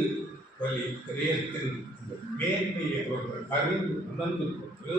வழி கிரயத்தின் அந்த மேன்மையை அவர்கள் அறிந்து உணர்ந்து கொண்டு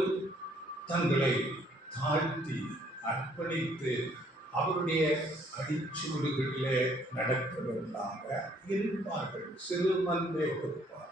தங்களை தாழ்த்தி அர்ப்பணித்து அவருடைய அடிச்சுவடுகளிலே நடக்கிறவர்களாக இருப்பார்கள். சிறுமந்தை கொடுப்பார்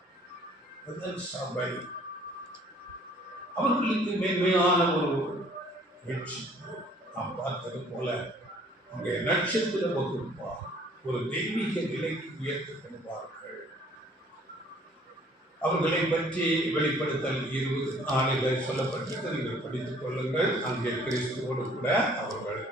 சபை. அவர்களுக்கு மேன்மையான ஒரு வெற்றிப்பு நாம் பார்த்தது போல அங்கே நட்சத்திர வகுப்பார் ஒரு தெய்வீக நிலைக்கு உயர்த்தப்படுவார்கள். அவர்களை பற்றி வெளிப்படுத்தல் 20:4 சொல்லப்பட்டது. நீங்கள் படித்துக் கொள்ளுங்கள். அங்கே கிறிஸ்துவோடு கூட அவர்கள்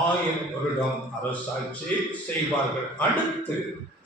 1000 வருடம் அரசாட்சி செய்வார்கள். அடுத்து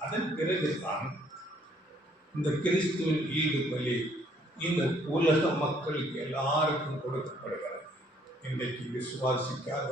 அதன் பிறகுதான் இந்த கிறிஸ்துவின் ஈடு பலி இந்த உலக மக்களுக்கு எல்லாருக்கும் கொடுக்கப்படுகிறது. இன்றைக்கு விசுவாசிக்காத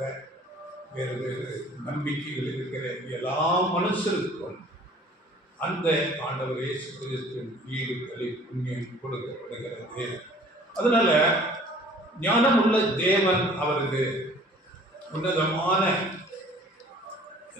வேறு வேறு நம்பிக்கைகள் இருக்கிற எல்லா மனுஷருக்கும் அந்த ஆண்டவர் இயேசு கிறிஸ்துவின் ஈடு பலி புண்ணியம் கொடுக்கப்படுகிறது. அதனால ஞானமுள்ள தேவன் அவரது உன்னதமான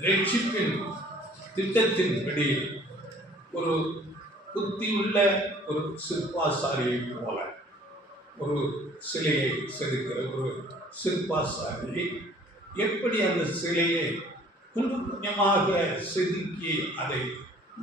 ரட்சிப்பின் திட்டத்தின்படி ஒரு புத்தியுள்ள ஒரு சிற்பாசாரியை போல ஒரு சிலையை செதுக்கிற ஒரு சிற்பாசாரி எப்படி அந்த சிலையை கொஞ்சம் கொஞ்சமாக செதுக்கி அதை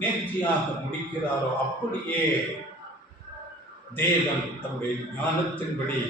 நேர்த்தியாக முடிக்கிறாரோ, அப்படியே தேவன் தன்னுடைய ஞானத்தின்படி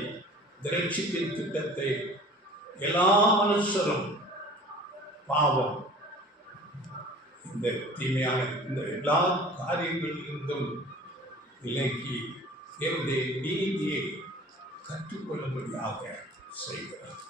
ரட்சிப்பின் திட்டத்தை எல்லா மனுஷரும் பாவம் இந்த தீமையான இந்த எல்லா காரியங்களிலிருந்தும் விலகி தேவனுடைய நீதியை கற்றுக்கொள்ளும்படியாக செய்கிறார்.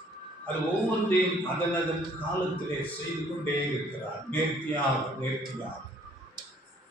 அது ஒவ்வொன்றையும் அதன் காலத்திலே செய்து கொண்டே இருக்கிறார், நேர்த்தியாக.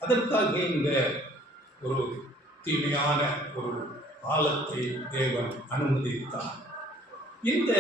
அதற்காக இந்த ஒரு தீமையான ஒரு காலத்தை தேவன் அனுமதித்தார். இந்த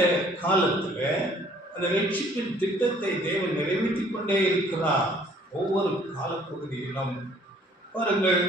காலத்தில் அந்த ரட்சிப்பின் திட்டத்தை தேவன் நிறைவேற்றிக் கொண்டே இருக்கிறார். ஒவ்வொரு காலப்பகுதியிலும் பாருங்கள்,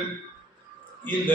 இந்த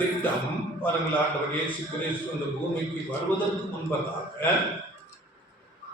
திட்டம் பாருங்கள், ஆண்டவர் இயேசு கிறிஸ்து இந்த பூமிக்கு வருவதற்கு முன்பதாக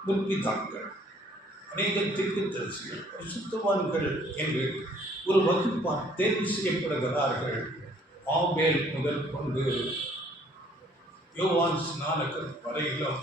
முற்பிதாக்கள் அநேக தீர்க்கதரிசிகள் பரிசுத்தவான்கள் என்று ஒரு வகுப்பார் தேர்வு செய்யப்படுகிறார்கள். ஆபேல் முதல் கொண்டு யோவான் ஸ்நானகர் வரையிலும்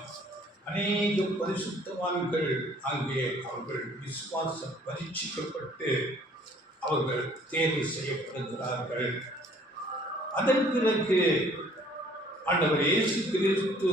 அநேக பரிசுத்தவான்கள் அங்கே அவர்கள் விசுவாசம் பரீட்சிக்கப்பட்டு அவர்கள் தேர்வு செய்யப்படுகிறார்கள். அதன் பிறகு ஆண்டவர் இயேசு கிறிஸ்து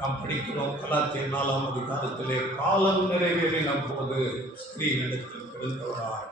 நாம் படிக்கிறோம், கலாத்தியர் 4ஆம் அதிகாரத்திலே காலம் நிறைவேறின போது ஸ்திரீனிடத்தில் பிறந்தவராய்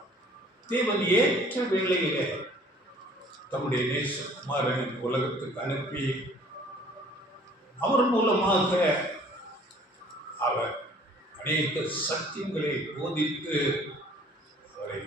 தேவன் ஏற்ற வேளையிலே தம்முடைய நேசகுமாரனை உலகத்துக்கு அனுப்பி அவர் மூலமாக அவர் அநேக சத்தியங்களை போதித்து அவரை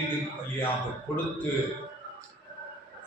ஈடு பலியாக கொடுத்து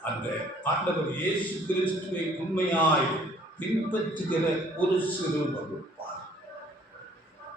அந்த ஆண்டவர் இயேசு கிறிஸ்துவை உண்மையாய் பின்பற்றுகிற ஒரு சிறு வகுப்பார்,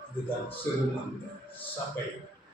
இதுதான் சிறுமந்த சபை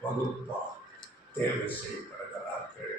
வகுப்பார் தேர்வு செய்யப்படுகிறார்கள்.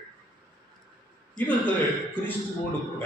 இவர்கள் கிறிஸ்துவோடு கூட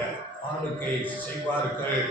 ஆளுகை செய்வார்கள்.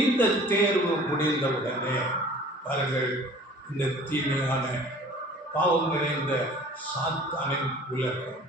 இந்த தேர்வு முடிந்தவுடனே பாருங்கள், இந்த தீமையான பாவம் நிறைந்த சாத்தானின் உலகம்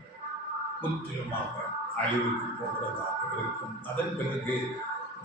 முற்றிலுமாக அழிவுக்கு போகிறதாக இருக்கும். அதன் பிறகு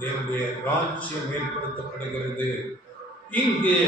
தேவனுடைய ராஜ்யம் ஏற்படுத்தப்படுகிறது. இங்கு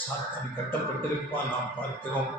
சாத்தான் கட்டப்பட்டிருப்பான், நாம் பார்க்கிறோம்.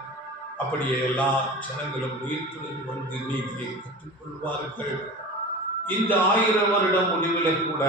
அப்படியே எல்லா ஜனங்களும் உயிர்த்துடன் வந்து நீதியை கற்றுக்கொள்வார்கள். இந்த 1000 வருடம் முடிவில் கூட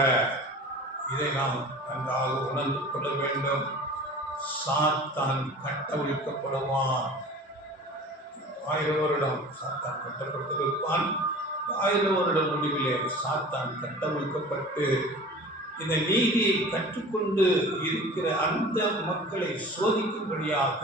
இதை நாம் நன்றாக உணர்ந்து கொள்ள வேண்டும். சாத்தான் கட்டவிழ்க்கப்படுவான். 1000 வருடம் சாத்தான் கட்டப்பட்டிருப்பான். 1000 வருடம் முடிவிலே சாத்தான் கட்டவிழ்க்கப்பட்டு இந்த நீதியை கற்றுக்கொண்டு இருக்கிற அந்த மக்களை சோதிக்கும்படியாக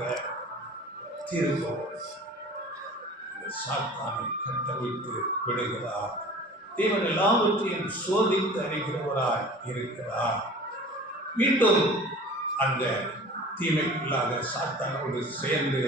திரும்பவும் இந்த சாத்தானை கட்டவிழ்த்து விடுகிறார். தேவன் எல்லாவற்றையும் சோதித்து அறிகிறவராய் இருக்கிறார். மீண்டும் அந்த தீமைக்குள்ளாக சாத்தானோடு சேர்ந்து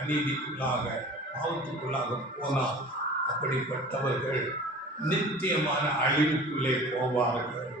அநீதிக்குள்ளாக பாவத்துக்குள்ளாக போனால் அப்படிப்பட்டவர்கள் நித்தியமான அழிவுக்குள்ளே போவார்கள்.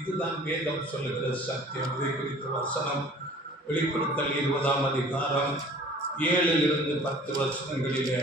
இதுதான் வேதம் சொல்லுகிற சத்தியம். இதை குறித்த வசனம் வெளிப்படுத்தல் 20ஆம் அதிகாரம் 7 - 10 வசனங்களிலே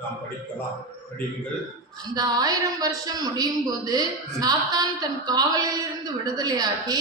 நாம் படிக்கலாம். படியுங்கள். அந்த 1000 வருஷம் முடியும் போது சாத்தான் தன் காவலிலிருந்து விடுதலையாகி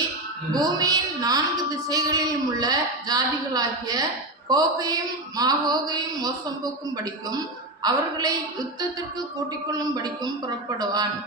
பூமியின் 4 திசைகளிலும் உள்ள ஜாதிகளாகிய கோகையும் மாகோகையும் மோசம் போக்கும் படிக்கும் அவர்களை யுத்தத்திற்கு கூட்டிக் கொள்ளும் படிக்கும் புறப்படுவான்.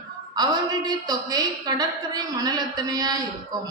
அவர்களுடைய தொகை கடற்கரை மணலத்தனையாய் இருக்கும்.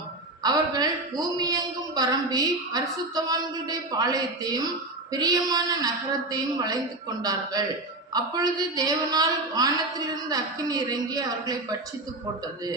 அவர்கள் பூமியெங்கும் பரம்பி பரிசுத்தவான்களுடைய பாளையத்தையும் பிரியமான நகரத்தையும் வளைந்து கொண்டார்கள். அப்பொழுது தேவனால் வானத்திலிருந்து அக்கினி இறங்கி அவர்களை பட்சித்து போட்டது.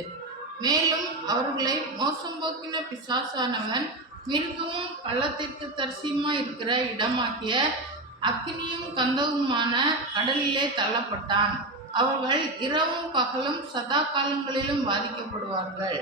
மேலும் அவர்களை மோசம் போக்கின பிசாசானவன் மிருகமும் கள்ளத்திற்கு தரிசியுமாய் இருக்கிற இடமாக்கிய அக்கினியும் கந்தவுமான கடலிலே தள்ளப்பட்டான். அவர்கள் இரவும் பகலும் சதா காலங்களிலும் பாதிக்கப்படுவார்கள்.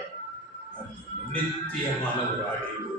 நித்தியமான ஒரு அழிவு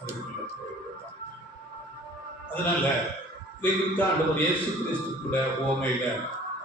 அதுக்குள்ள போய்விடுவான். அதனால ஆண்டவர் இயேசு கிறிஸ்து கூட ஓமையில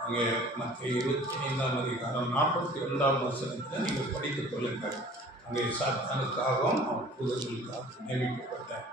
அங்கே மத்திய 25ஆம் அதிகாரம் 42ஆம் வசனத்தில் நீங்கள் படித்துக் கொள்ளுங்கள். அங்கே சாத்தானுக்காகவும் அவன் தூதர்களுக்காகவும் நியமிக்கப்பட்ட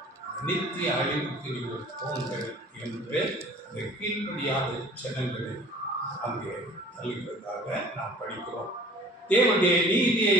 நித்திய அழிவுக்கு நீங்கள் போங்கள் என்று அந்த கீழ்ப்படியாத ஜனங்களை அங்கே தள்ளுகிறதாக நாம் படிக்கிறோம். தேவனுடைய நீதியை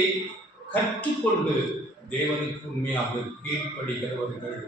கற்றுக்கொண்டு தேவனுக்கு உண்மையாக கீழ்ப்படுகிறவர்கள்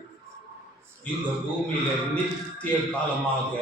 இந்த பூமியில நித்திய காலமாக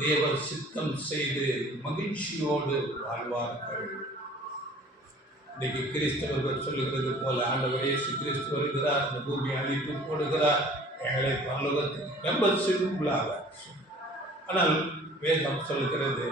தேவ சித்தம் செய்து மகிழ்ச்சியோடு வாழ்வார்கள். இன்னைக்கு கிறிஸ்தவர்கள் சொல்லுகிறது போல ஆண்டவர் இயேசு கிறிஸ்து வருகிறார், இந்த பூமியை அழித்து போடுகிறார், எங்களை பரலோகத்துக்கு ரொம்ப சிம்பிளாக. ஆனால் வேதம் சொல்கிறது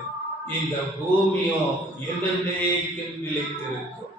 இந்த பூமியும் என்றென்றைக்கும் நிலைத்திருக்கும்.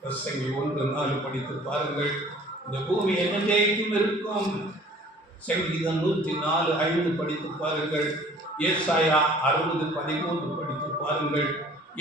பிரசங்கி 1:4 படித்து பாருங்கள். இந்த பூமி என்றென்றைக்கும் இருக்கும். சங்கீதம் 104:5 படித்து பாருங்கள். ஏசாயா 60:13 படித்து பாருங்கள்.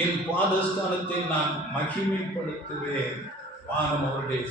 என் பாதஸ்தானத்தை நான் மகிமைப்படுத்துவேன். வானம் அவருடைய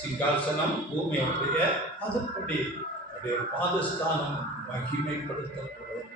சிங்காசனம், பூமி அவருடைய அதுபடி அவருடைய பாதஸ்தானம் மகிமைப்படுத்தப்படும்.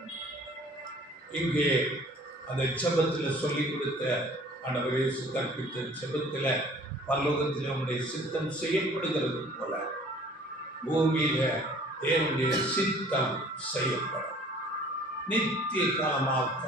இங்கே அந்த ஜெபத்தில் சொல்லிக் கொடுத்த ஆண்டவர் இயேசு கற்பித்த ஜெபத்தில் பரலோகத்தில் அவனுடைய சித்தம் செய்யப்படுகிறது போல பூமியில தேவனுடைய சித்தம் செய்யப்படும். நித்திய காலமாக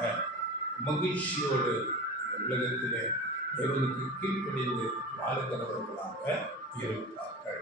மகிழ்ச்சியோடு உலகத்திலே தேவனுக்கு கீழ்ப்படிந்து வாழுகிறவர்களாக இருப்பார்கள்.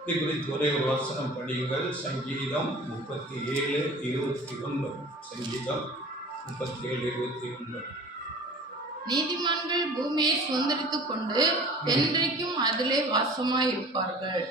இது குறித்து ஒரே ஒரு வசனம் படியுங்கள். சங்கீதம் 37:29. சங்கீதம் 37:29. நீதிமான்கள் பூமியை சுதந்திரித்துக் கொண்டு என்றைக்கும் அதிலே வாசமாய் இருப்பார்கள்.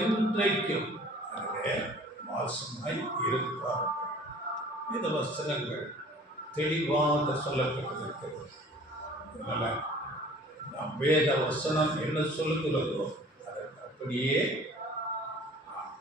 என்றைக்கும் அதிலே வாசமாய் இருப்பார்கள். இந்த வசனங்கள் தெளிவாக சொல்லப்பட்டிருக்கிறது. அதனால நாம் வேத வசனம் என்ன சொல்லுகிறதோ அதை அப்படியே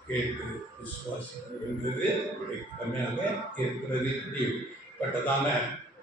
கேட்டு விசுவாசிக்க வேண்டியது நம்முடைய கடமையாக இருக்கிறது. இப்படிப்பட்டதான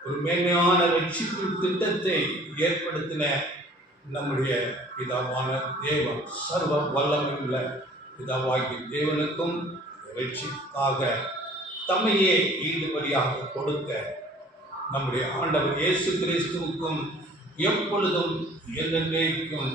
ஒரு மேன்மையான ரட்சிப்பு திட்டத்தை ஏற்படுத்தின நம்முடைய பிதாவான தேவன், சர்வ வல்லமையுள்ள பிதாவாகிய தேவனுக்கும் ரட்சிப்புக்காக தம்மையே ஈடுபடியாக கொடுத்த நம்முடைய ஆண்டவர் இயேசு கிறிஸ்துவுக்கும் எப்பொழுதும் என்றென்றைக்கும்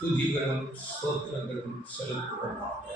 துதிகளும் ஸ்தோத்திரங்களும் செலுத்துவதாக.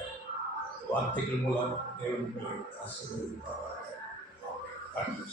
வார்த்தைகள் மூலம் தேவன்களை ஆசீர்வதிப்பார்கள். ஆமென்.